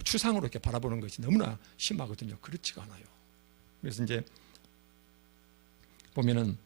추상으로 이렇게 바라보는 것이 너무나 심하거든요. 그렇지가 않아요. 그래서 이제 보면은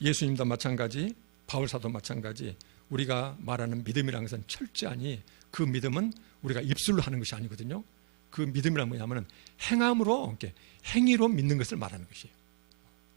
예수님도 마찬가지, 바울사도 마찬가지, 우리가 말하는 믿음이라는 것은 철저하니 그 믿음은 우리가 입술로 하는 것이 아니거든요. 그 믿음이란 뭐냐면은 행함으로, 이렇게 행위로 믿는 것을 말하는 것이에요.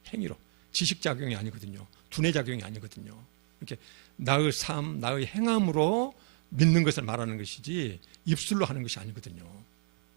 행위로. 지식작용이 아니거든요. 두뇌작용이 아니거든요. 이렇게 나의 삶, 나의 행함으로 믿는 것을 말하는 것이지 입술로 하는 것이 아니거든요.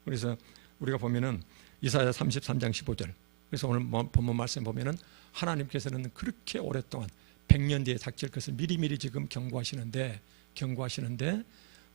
그래서 우리가 보면은 이사야 33장 15절. 그래서 오늘 본문 말씀 보면은 하나님께서는 그렇게 오랫동안 100년 뒤에 닥칠 것을 미리미리 지금 경고하시는데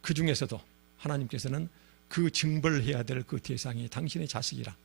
그 중에서도 하나님께서는 그 징벌해야 될 그 대상이 당신의 자식이라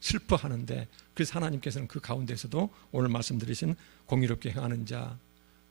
슬퍼하는데, 그래서 하나님께서는 그 가운데서도 오늘 말씀드리신 공의롭게 행하는 자,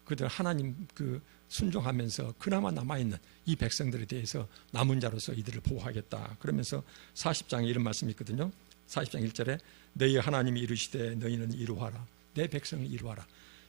그들 하나님 그 순종하면서 그나마 남아있는 이 백성들에 대해서 남은 자로서 이들을 보호하겠다. 그러면서 40장에 이런 말씀이 있거든요. 40장 1절에 너희 하나님이 이르시되 너희는 이루하라. 내 백성을 이루하라.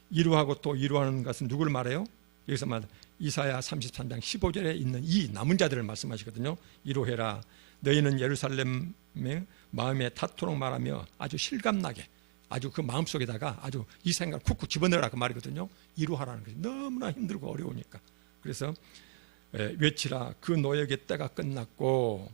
이루하고 또 이루하는 것은 누구를 말해요? 여기서 말 이사야 33장 15절에 있는 이 남은 자들을 말씀하시거든요. 이루해라. 너희는 예루살렘의 마음에 닿도록 말하며 아주 실감나게, 아주 그 마음속에다가 아주 이 생각을 쿡쿡 집어넣으라고 말이거든요. 이루하라는 것이 너무나 힘들고 어려우니까. 그래서 외치라. 그 노역의 때가 끝났고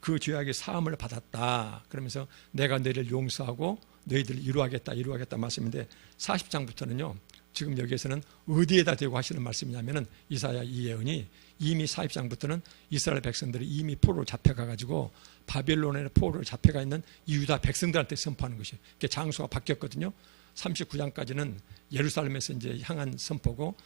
그 죄악의 사함을 받았다. 그러면서 내가 너희를 용서하고 너희들을 이루하겠다 말씀인데, 40장부터는요 지금 여기에서는 어디에다 대고 하시는 말씀이냐면은 이사야 이 예언이 이미 40장부터는 이스라엘 백성들이 이미 포로로 잡혀가가지고 바벨론의 포로로 잡혀가 있는 유다 백성들한테 선포하는 것이에요. 장소가 바뀌었거든요. 39장까지는 예루살렘에서 이제 향한 선포고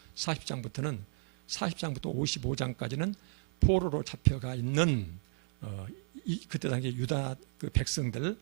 40장부터 55장까지는 포로로 잡혀가 있는 그때 당시 유다 그 백성들,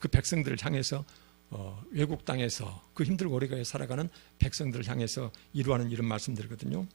그 백성들을 향해서 외국 땅에서 그 힘들고 오래 살아가는 백성들을 향해서 이루하는 이런 말씀들이거든요.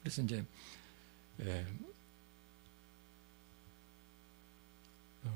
그래서 이제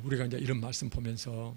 우리가 이제 이런 말씀 보면서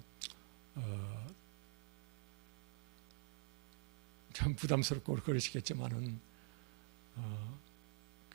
참 부담스럽고 그러시겠지만은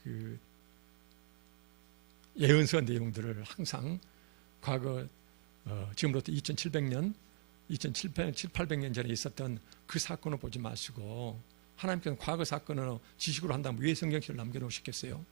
그 예언서 내용들을 항상 과거 지금부터 2700년 전에 있었던 그 사건을 보지 마시고, 하나님께서는 과거 사건을 지식으로 한다면 왜 성경책을 남겨놓으셨겠어요?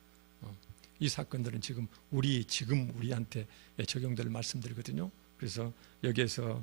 이 사건들은 지금 우리한테 적용될 말씀들이거든요. 그래서 여기에서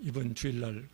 이번 주일날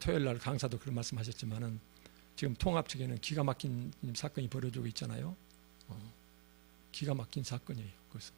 토요일날 강사도 그런 말씀하셨지만은 지금 통합 측에는 기가 막힌 사건이 벌어지고 있잖아요. 기가 막힌 사건이에요. 그래서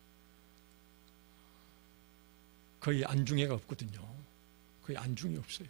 거의 안중에가 없거든요. 거의 안중이 없어요.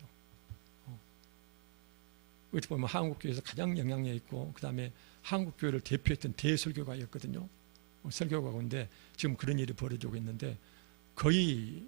어떻게 보면 한국교회에서 가장 영향력 있고 그 다음에 한국교회를 대표했던 대설교가였거든요. 설교가인데 지금 그런 일이 벌어지고 있는데 거의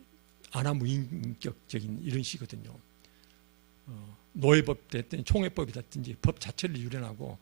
아나무인격적인 이런 시거든요. 노예법 됐든지 총회법이 됐든지 법 자체를 유린하고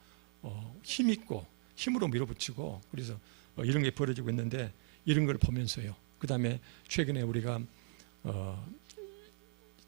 힘있고 힘으로 밀어붙이고, 그래서 이런 게 벌어지고 있는데 이런 걸 보면서요. 그 다음에 최근에 우리가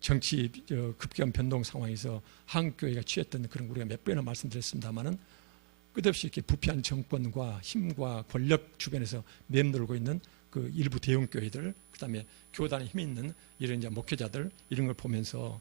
정치 급격한 변동 상황에서 한국교회가 취했던 그런 우리가 몇 번이나 말씀드렸습니다만은 끝없이 이렇게 부패한 정권과 힘과 권력 주변에서 맴돌고 있는 그 일부 대형 교회들, 그다음에 교단에 힘 있는 이런 이제 목회자들, 이런 걸 보면서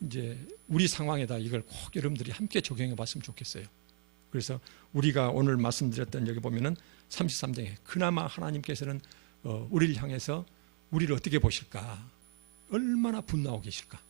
이제 우리 상황에다 이걸 꼭 여러분들이 함께 적용해 봤으면 좋겠어요. 그래서 우리가 오늘 말씀드렸던 여기 보면은 33장에 그나마 하나님께서는 우리를 향해서 우리를 어떻게 보실까? 얼마나 분노하고 계실까?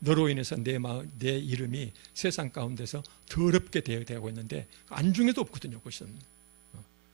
너로 인해서 내 이름이 세상 가운데서 더럽게 되고 있는데 안중에도 없거든요. 그것은.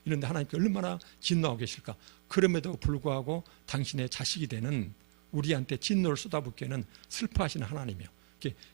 이런데 하나님께 얼마나 진노하고 계실까? 그럼에도 불구하고 당신의 자식이 되는 우리한테 진노를 쏟아붓기에는 슬퍼하시는 하나님이요.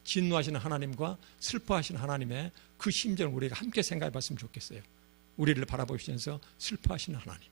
진노하시는 하나님과 슬퍼하시는 하나님의 그 심정을 우리가 함께 생각해 봤으면 좋겠어요. 우리를 바라보시면서 슬퍼하시는 하나님.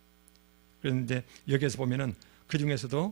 그런데 여기에서 보면은 그 중에서도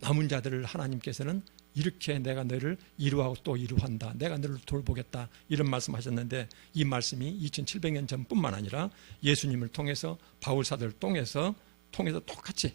남은 자들을 하나님께서는 이렇게 내가 너를 이루하고 또 이루한다. 내가 너를 돌보겠다. 이런 말씀하셨는데 이 말씀이 2700년 전뿐만 아니라 예수님을 통해서 바울 사도를 통해서 똑같이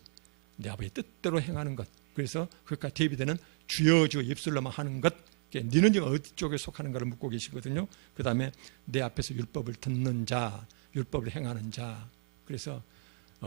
내 아버지의 뜻대로 행하는 것. 그래서 그까지 대비되는 주여 주 입술로만 하는 것. 너는 지금 어디 쪽에 속하는가를 묻고 계시거든요. 그 다음에 내 앞에서 율법을 듣는 자, 율법을 행하는 자. 그래서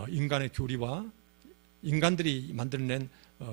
인간의 교리와 인간들이 만들어낸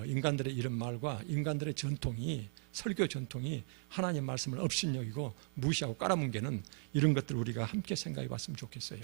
인간들의 이런 말과 인간들의 전통이, 설교 전통이 하나님 말씀을 업신여기고 무시하고 깔아뭉개는 이런 것들을 우리가 함께 생각해 봤으면 좋겠어요.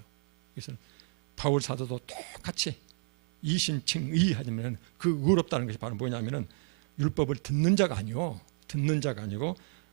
그래서 바울 사도도 똑같이 이신칭의 하면 그 의롭다는 것이 바로 뭐냐면은 율법을 듣는 자가 아니고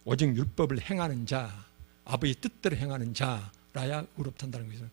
오직 율법을 행하는 자, 아버지 뜻대로 행하는 자라야 의롭단다는 것이죠.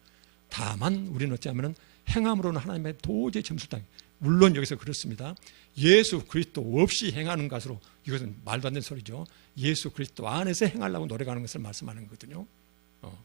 다만 우리는 어찌하면은 행함으로는 하나님의 도저히 점수를 따기. 물론 여기서 그렇습니다. 예수 그리스도 없이 행하는 것으로, 이것은 말도 안 되는 소리죠. 예수 그리스도 안에서 행하려고 노력하는 것을 말씀하는 거거든요.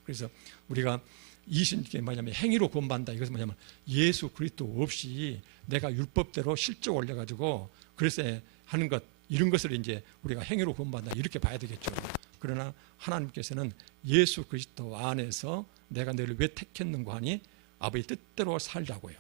그래서 우리가 이게 뭐냐면 행위로 구원받는다. 이것은 뭐냐면 예수 그리스도 없이 내가 율법대로 실적 올려가지고 그래서 하는 것, 이런 것을 이제 우리가 행위로 구원받는다. 이렇게 봐야 되겠죠. 그러나 하나님께서는 예수 그리스도 안에서 내가 너를 왜 택했는가 하니 아버지 뜻대로 살자고요.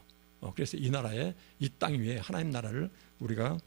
그래서 이 나라에, 이 땅 위에 하나님 나라를 우리가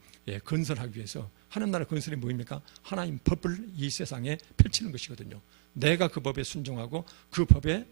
건설하기 위해서, 하나님 나라 건설이 뭐입니까? 하나님 법을 이 세상에 펼치는 것이거든요. 내가 그 법에 순종하고 그 법의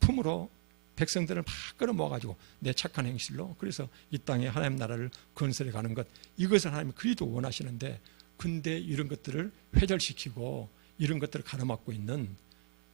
품으로 백성들을 막 끌어모아가지고 내 착한 행실로, 그래서 이 땅에 하나님 나라를 건설해 가는 것, 이것을 하나님이 그리도 원하시는데, 근데 이런 것들을 회절시키고 이런 것들을 가로막고 있는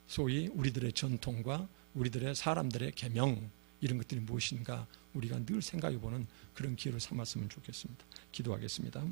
소위 우리들의 전통과 우리들의 사람들의 계명, 이런 것들이 무엇인가 우리가 늘 생각해보는 그런 기회를 삼았으면 좋겠습니다. 기도하겠습니다.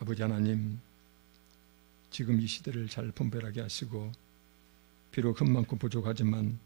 아버지 하나님, 지금 이 시대를 잘 분별하게 하시고, 비록 흠많고 부족하지만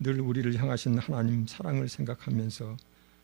늘 우리를 향하신 하나님 사랑을 생각하면서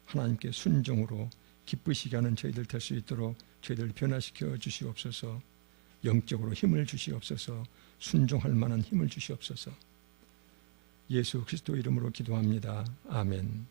하나님께 순종으로 기쁘시게 하는 저희들 될 수 있도록 저희들을 변화시켜 주시옵소서. 영적으로 힘을 주시옵소서. 순종할 만한 힘을 주시옵소서. 예수 그리스도 이름으로 기도합니다. 아멘.